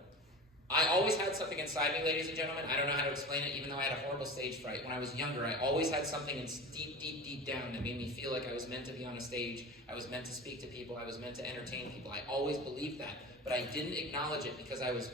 I always had something inside me, ladies and gentlemen. I don't know how to explain it, even though I had a horrible stage fright. When I was younger, I always had something deep down that made me feel like I was meant to be on a stage. I was meant to speak to people. I was meant to entertain people. I always believed that. But I didn't acknowledge it because I was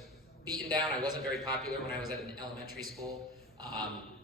beaten down. I wasn't very popular when I was at an elementary school.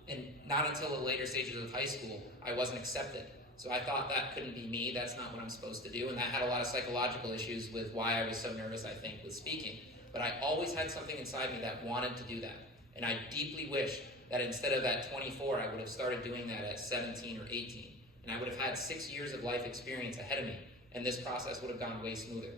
And not until the later stages of high school, I wasn't accepted. So I thought that couldn't be me. That's not what I'm supposed to do. And that had a lot of psychological issues with why I was so nervous, I think, with speaking. But I always had something inside me that wanted to do that. And I deeply wish that instead of at 24, I would have started doing that at 17 or 18. And I would have had 6 years of life experience ahead of me. And this process would have gone way smoother.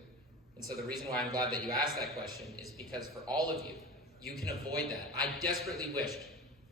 And so the reason why I'm glad that you asked that question is because for all of you, you can avoid that. I desperately wished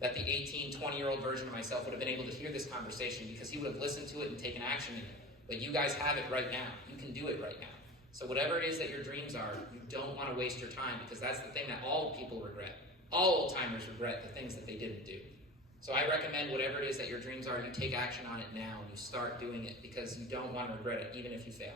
that the 18, 20-year-old version of myself would have been able to hear this conversation because he would have listened to it and taken action in it. But you guys have it right now. You can do it right now. So whatever it is that your dreams are, you don't want to waste your time because that's the thing that all people regret. All old-timers regret the things that they didn't do. So I recommend whatever it is that your dreams are, you take action on it now and you start doing it because you don't want to regret it even if you fail.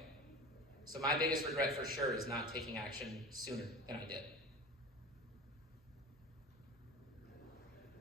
So my biggest regret for sure is not taking action sooner than I did.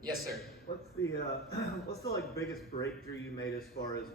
Yes, sir. What's the like biggest breakthrough you made as far as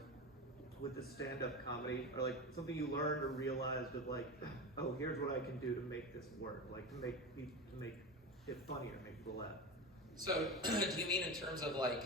with the stand-up comedy, or like something you learned or realized of like, oh, here's what I can do to make this work, like to make it funny or make people laugh. So do you mean in terms of like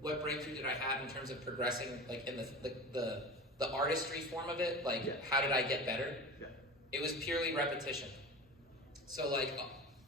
what breakthrough did I have in terms of progressing like in the artistry form of it? Like, yeah. How did I get better? Yeah. It was purely repetition. So like,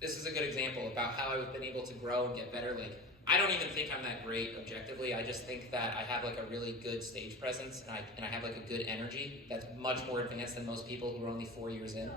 this is a good example about how I've been able to grow and get better. Like, I don't even think I'm that great objectively. I just think that I have like a really good stage presence and I have like a good energy that's much more advanced than most people who are only 4 years in.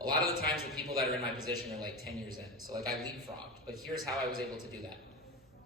A lot of the times the people that are in my position are like 10 years in. So like I leapfrogged, but here's how I was able to do that.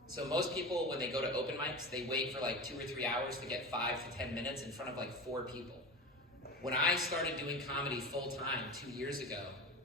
So most people, when they go to open mics, they wait for like 2 or 3 hours to get 5 to 10 minutes in front of like 4 people. When I started doing comedy full time 2 years ago,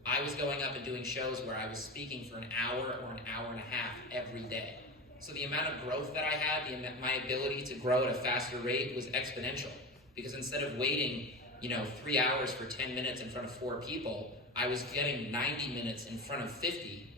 I was going up and doing shows where I was speaking for an hour or an hour and a half every day. So the amount of growth that I had, my ability to grow at a faster rate was exponential. Because instead of waiting, 3 hours for 10 minutes in front of 4 people, I was getting 90 minutes in front of 50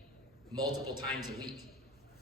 multiple times a week.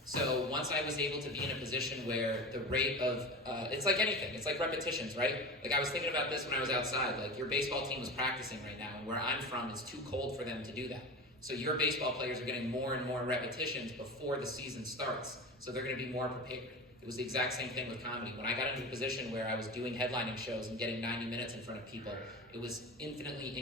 So once I was able to be in a position where the rate of, it's like anything, it's like repetitions, right? Like I was thinking about this when I was outside, like your baseball team was practicing right now, and where I'm from, it's too cold for them to do that. So your baseball players are getting more and more repetitions before the season starts, so they're gonna be more prepared. It was the exact same thing with comedy. When I got into a position where I was doing headlining shows and getting 90 minutes in front of people, it was infinitely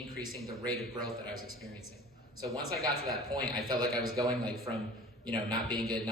increasing the rate of growth that I was experiencing. So once I got to that point, I felt like I was going like from not being good,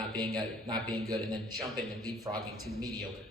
and then jumping and leapfrogging to mediocre.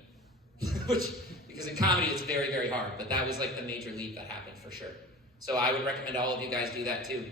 Because in comedy it's very, very hard, but that was like the major leap that happened for sure. So I would recommend all of you guys do that too.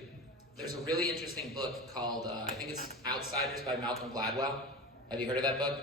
there's a really interesting book called, I think it's Outsiders by Malcolm Gladwell. Have you heard of that book?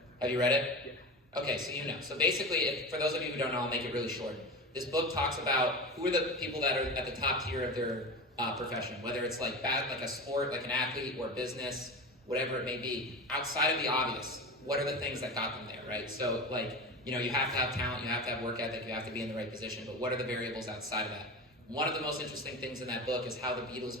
Have you read it? Yeah. Okay, so you know. So basically, for those of you who don't know, I'll make it really short. This book talks about who are the people that are at the top tier of their profession, whether it's like a sport, like an athlete, or business, whatever it may be. Outside of the obvious, what are the things that got them there, right? So, like, you know, you have to have talent, you have to have work ethic, you have to be in the right position, but what are the variables outside of that? One of the most interesting things in that book is how the Beatles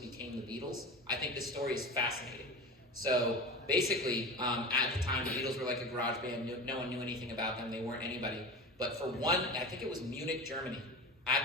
became the Beatles. I think this story is fascinating. So basically, at the time, the Beatles were like a garage band. No one knew anything about them. They weren't anybody. But for one, I think it was Munich, Germany.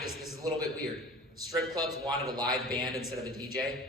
This is a little bit weird. Strip clubs wanted a live band instead of a DJ.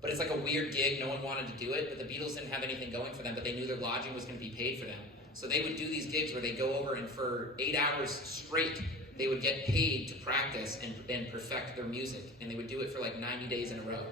But it's like a weird gig. No one wanted to do it. But the Beatles didn't have anything going for them, but they knew their lodging was going to be paid for them. So they would do these gigs where they go over and for 8 hours straight, they would get paid to practice and perfect their music. And they would do it for like 90 days in a row.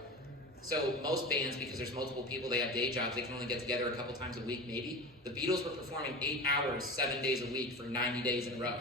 So most bands, because there's multiple people, they have day jobs, they can only get together a couple times a week maybe. The Beatles were performing 8 hours, 7 days a week for 90 days in a row.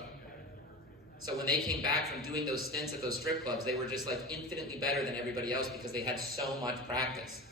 So when they came back from doing those stints at those strip clubs, they were just like infinitely better than everybody else because they had so much practice.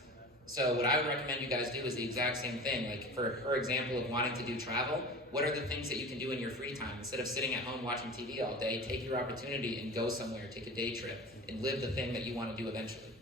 So what I would recommend you guys do is the exact same thing. Like for her example of wanting to do travel, what are the things that you can do in your free time? Instead of sitting at home watching TV all day, take your opportunity and go somewhere, take a day trip, and live the thing that you want to do eventually.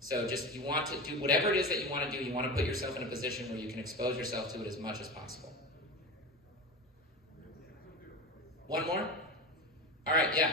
So just, you want to do whatever it is that you want to do, you want to put yourself in a position where you can expose yourself to it as much as possible. One more? All right, yeah.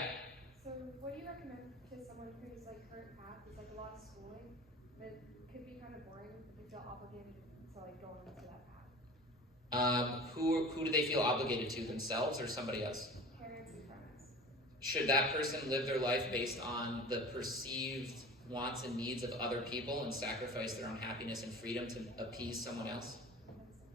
So what do you recommend to someone whose like current path is like a lot of schooling, but could be kind of boring, but they feel obligated to like go into that path? Who do they feel obligated to, themselves or somebody else? Parents and friends. Should that person live their life based on the perceived wants and needs of other people and sacrifice their own happiness and freedom to appease someone else?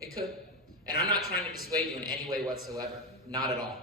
It could. And I'm not trying to dissuade you in any way whatsoever. Not at all.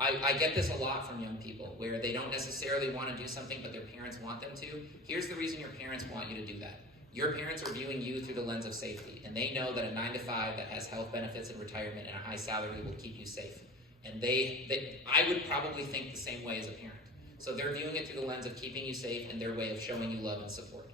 I get this a lot from young people where they don't necessarily want to do something but their parents want them to. Here's the reason your parents want you to do that. Your parents are viewing you through the lens of safety, and they know that a 9 to 5 that has health benefits and retirement and a high salary will keep you safe. And I would probably think the same way as a parent. So they're viewing it through the lens of keeping you safe and their way of showing you love and support.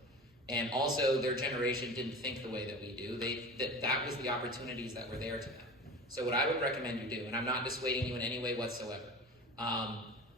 And also, their generation didn't think the way that we do. That was the opportunities that were there to them. So what I would recommend you do, and I'm not dissuading you in any way whatsoever,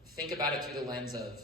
think about it through the lens of,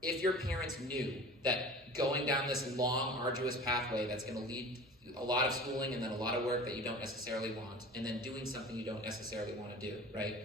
if your parents knew that going down this long, arduous pathway that's going to lead a lot of schooling and then a lot of work that you don't necessarily want, and then doing something you don't necessarily want to do, right?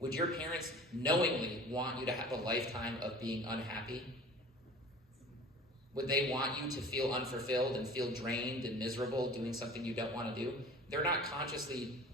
Would your parents knowingly want you to have a lifetime of being unhappy? Would they want you to feel unfulfilled and feel drained and miserable doing something you don't want to do? They're not consciously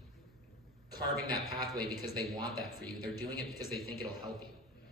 carving that pathway because they want that for you. They're doing it because they think it'll help you.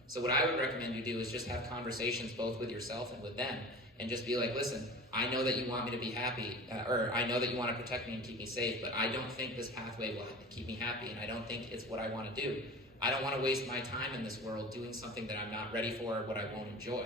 So what I would recommend you do is just have conversations both with yourself and with them, and just be like, listen, I know that you want me to be happy, or I know that you want to protect me and keep me safe, but I don't think this pathway will keep me happy, and I don't think it's what I want to do. I don't want to waste my time in this world doing something that I'm not ready for or what I won't enjoy.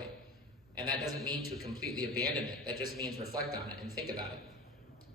And that doesn't mean to completely abandon it. That just means reflect on it and think about it.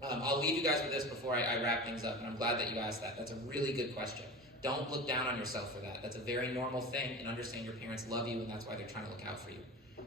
I'll leave you guys with this before I wrap things up, and I'm glad that you asked that. That's a really good question. Don't look down on yourself for that. That's a very normal thing, and understand your parents love you, and that's why they're trying to look out for you.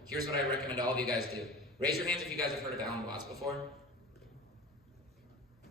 Here's what I recommend all of you guys do. Raise your hands if you guys have heard of Alan Watts before.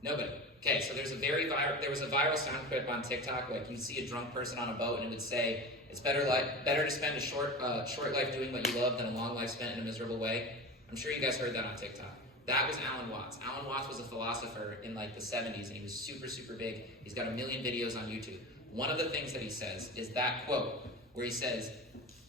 Nobody. Okay, so there was a viral sound clip on TikTok, like you'd see a drunk person on a boat, and it would say, it's better to spend a short life doing what you love than a long life spent in a miserable way. I'm sure you guys heard that on TikTok. That was Alan Watts. Alan Watts was a philosopher in like the 70s, and he was super, super big. He's got 1 million videos on YouTube. One of the things that he says is that quote, where he says,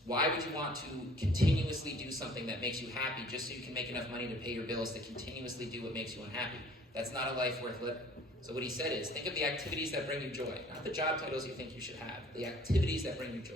why would you want to continuously do something that makes you happy just so you can make enough money to pay your bills to continuously do what makes you unhappy? That's not a life worth living. So what he said is, think of the activities that bring you joy, not the job titles you think you should have, the activities that bring you joy.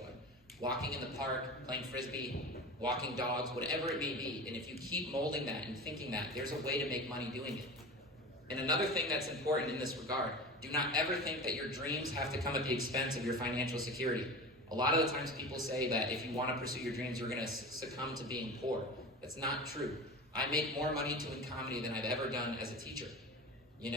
Walking in the park, playing frisbee, walking dogs, whatever it may be. And if you keep molding that and thinking that, there's a way to make money doing it. And another thing that's important in this regard, do not ever think that your dreams have to come at the expense of your financial security. A lot of the times people say that if you want to pursue your dreams, you're going to succumb to being poor. That's not true. I make more money doing comedy than I've ever done as a teacher,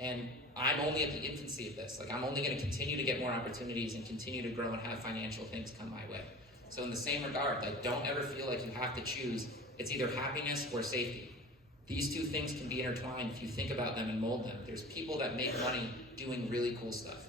And I'm only at the infancy of this. Like, I'm only going to continue to get more opportunities and continue to grow and have financial things come my way. So in the same regard, like, don't ever feel like you have to choose. It's either happiness or safety. These two things can be intertwined if you think about them and mold them. There's people that make money doing really cool stuff.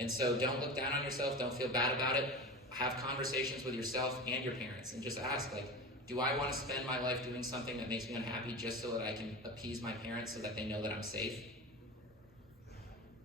And so don't look down on yourself, don't feel bad about it. Have conversations with yourself and your parents and just ask, like, do I want to spend my life doing something that makes me unhappy just so that I can appease my parents so that they know that I'm safe?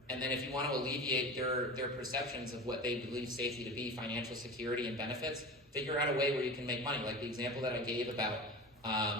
And then if you want to alleviate their perceptions of what they believe safety to be, financial security and benefits, figure out a way where you can make money. Like the example that I gave about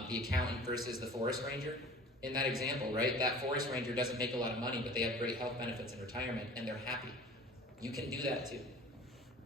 the accountant versus the forest ranger. In that example, right, that forest ranger doesn't make a lot of money, but they have great health benefits in retirement and they're happy. You can do that too.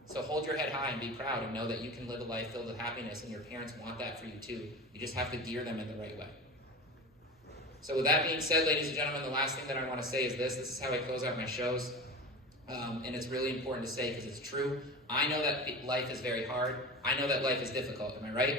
So hold your head high and be proud and know that you can live a life filled with happiness, and your parents want that for you too. You just have to gear them in the right way. So with that being said, ladies and gentlemen, the last thing that I want to say is this. This is how I close out my shows. And it's really important to say because it's true. I know that life is very hard. I know that life is difficult. Am I right?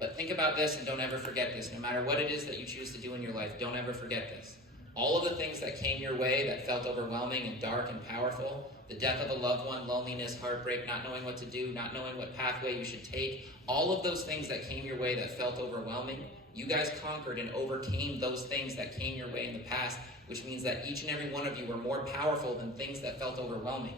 But think about this and don't ever forget this. No matter what it is that you choose to do in your life, don't ever forget this. All of the things that came your way that felt overwhelming and dark and powerful, the death of a loved one, loneliness, heartbreak, not knowing what to do, not knowing what pathway you should take, all of those things that came your way that felt overwhelming, you guys conquered and overcame those things that came your way in the past, which means that each and every one of you are more powerful than things that felt overwhelming.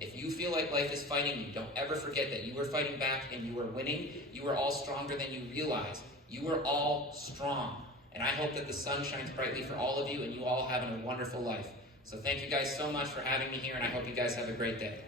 If you feel like life is fighting you, don't ever forget that you were fighting back and you were winning. You are all stronger than you realize. You are all strong. And I hope that the sun shines brightly for all of you and you all have a wonderful life. So thank you guys so much for having me here, and I hope you guys have a great day.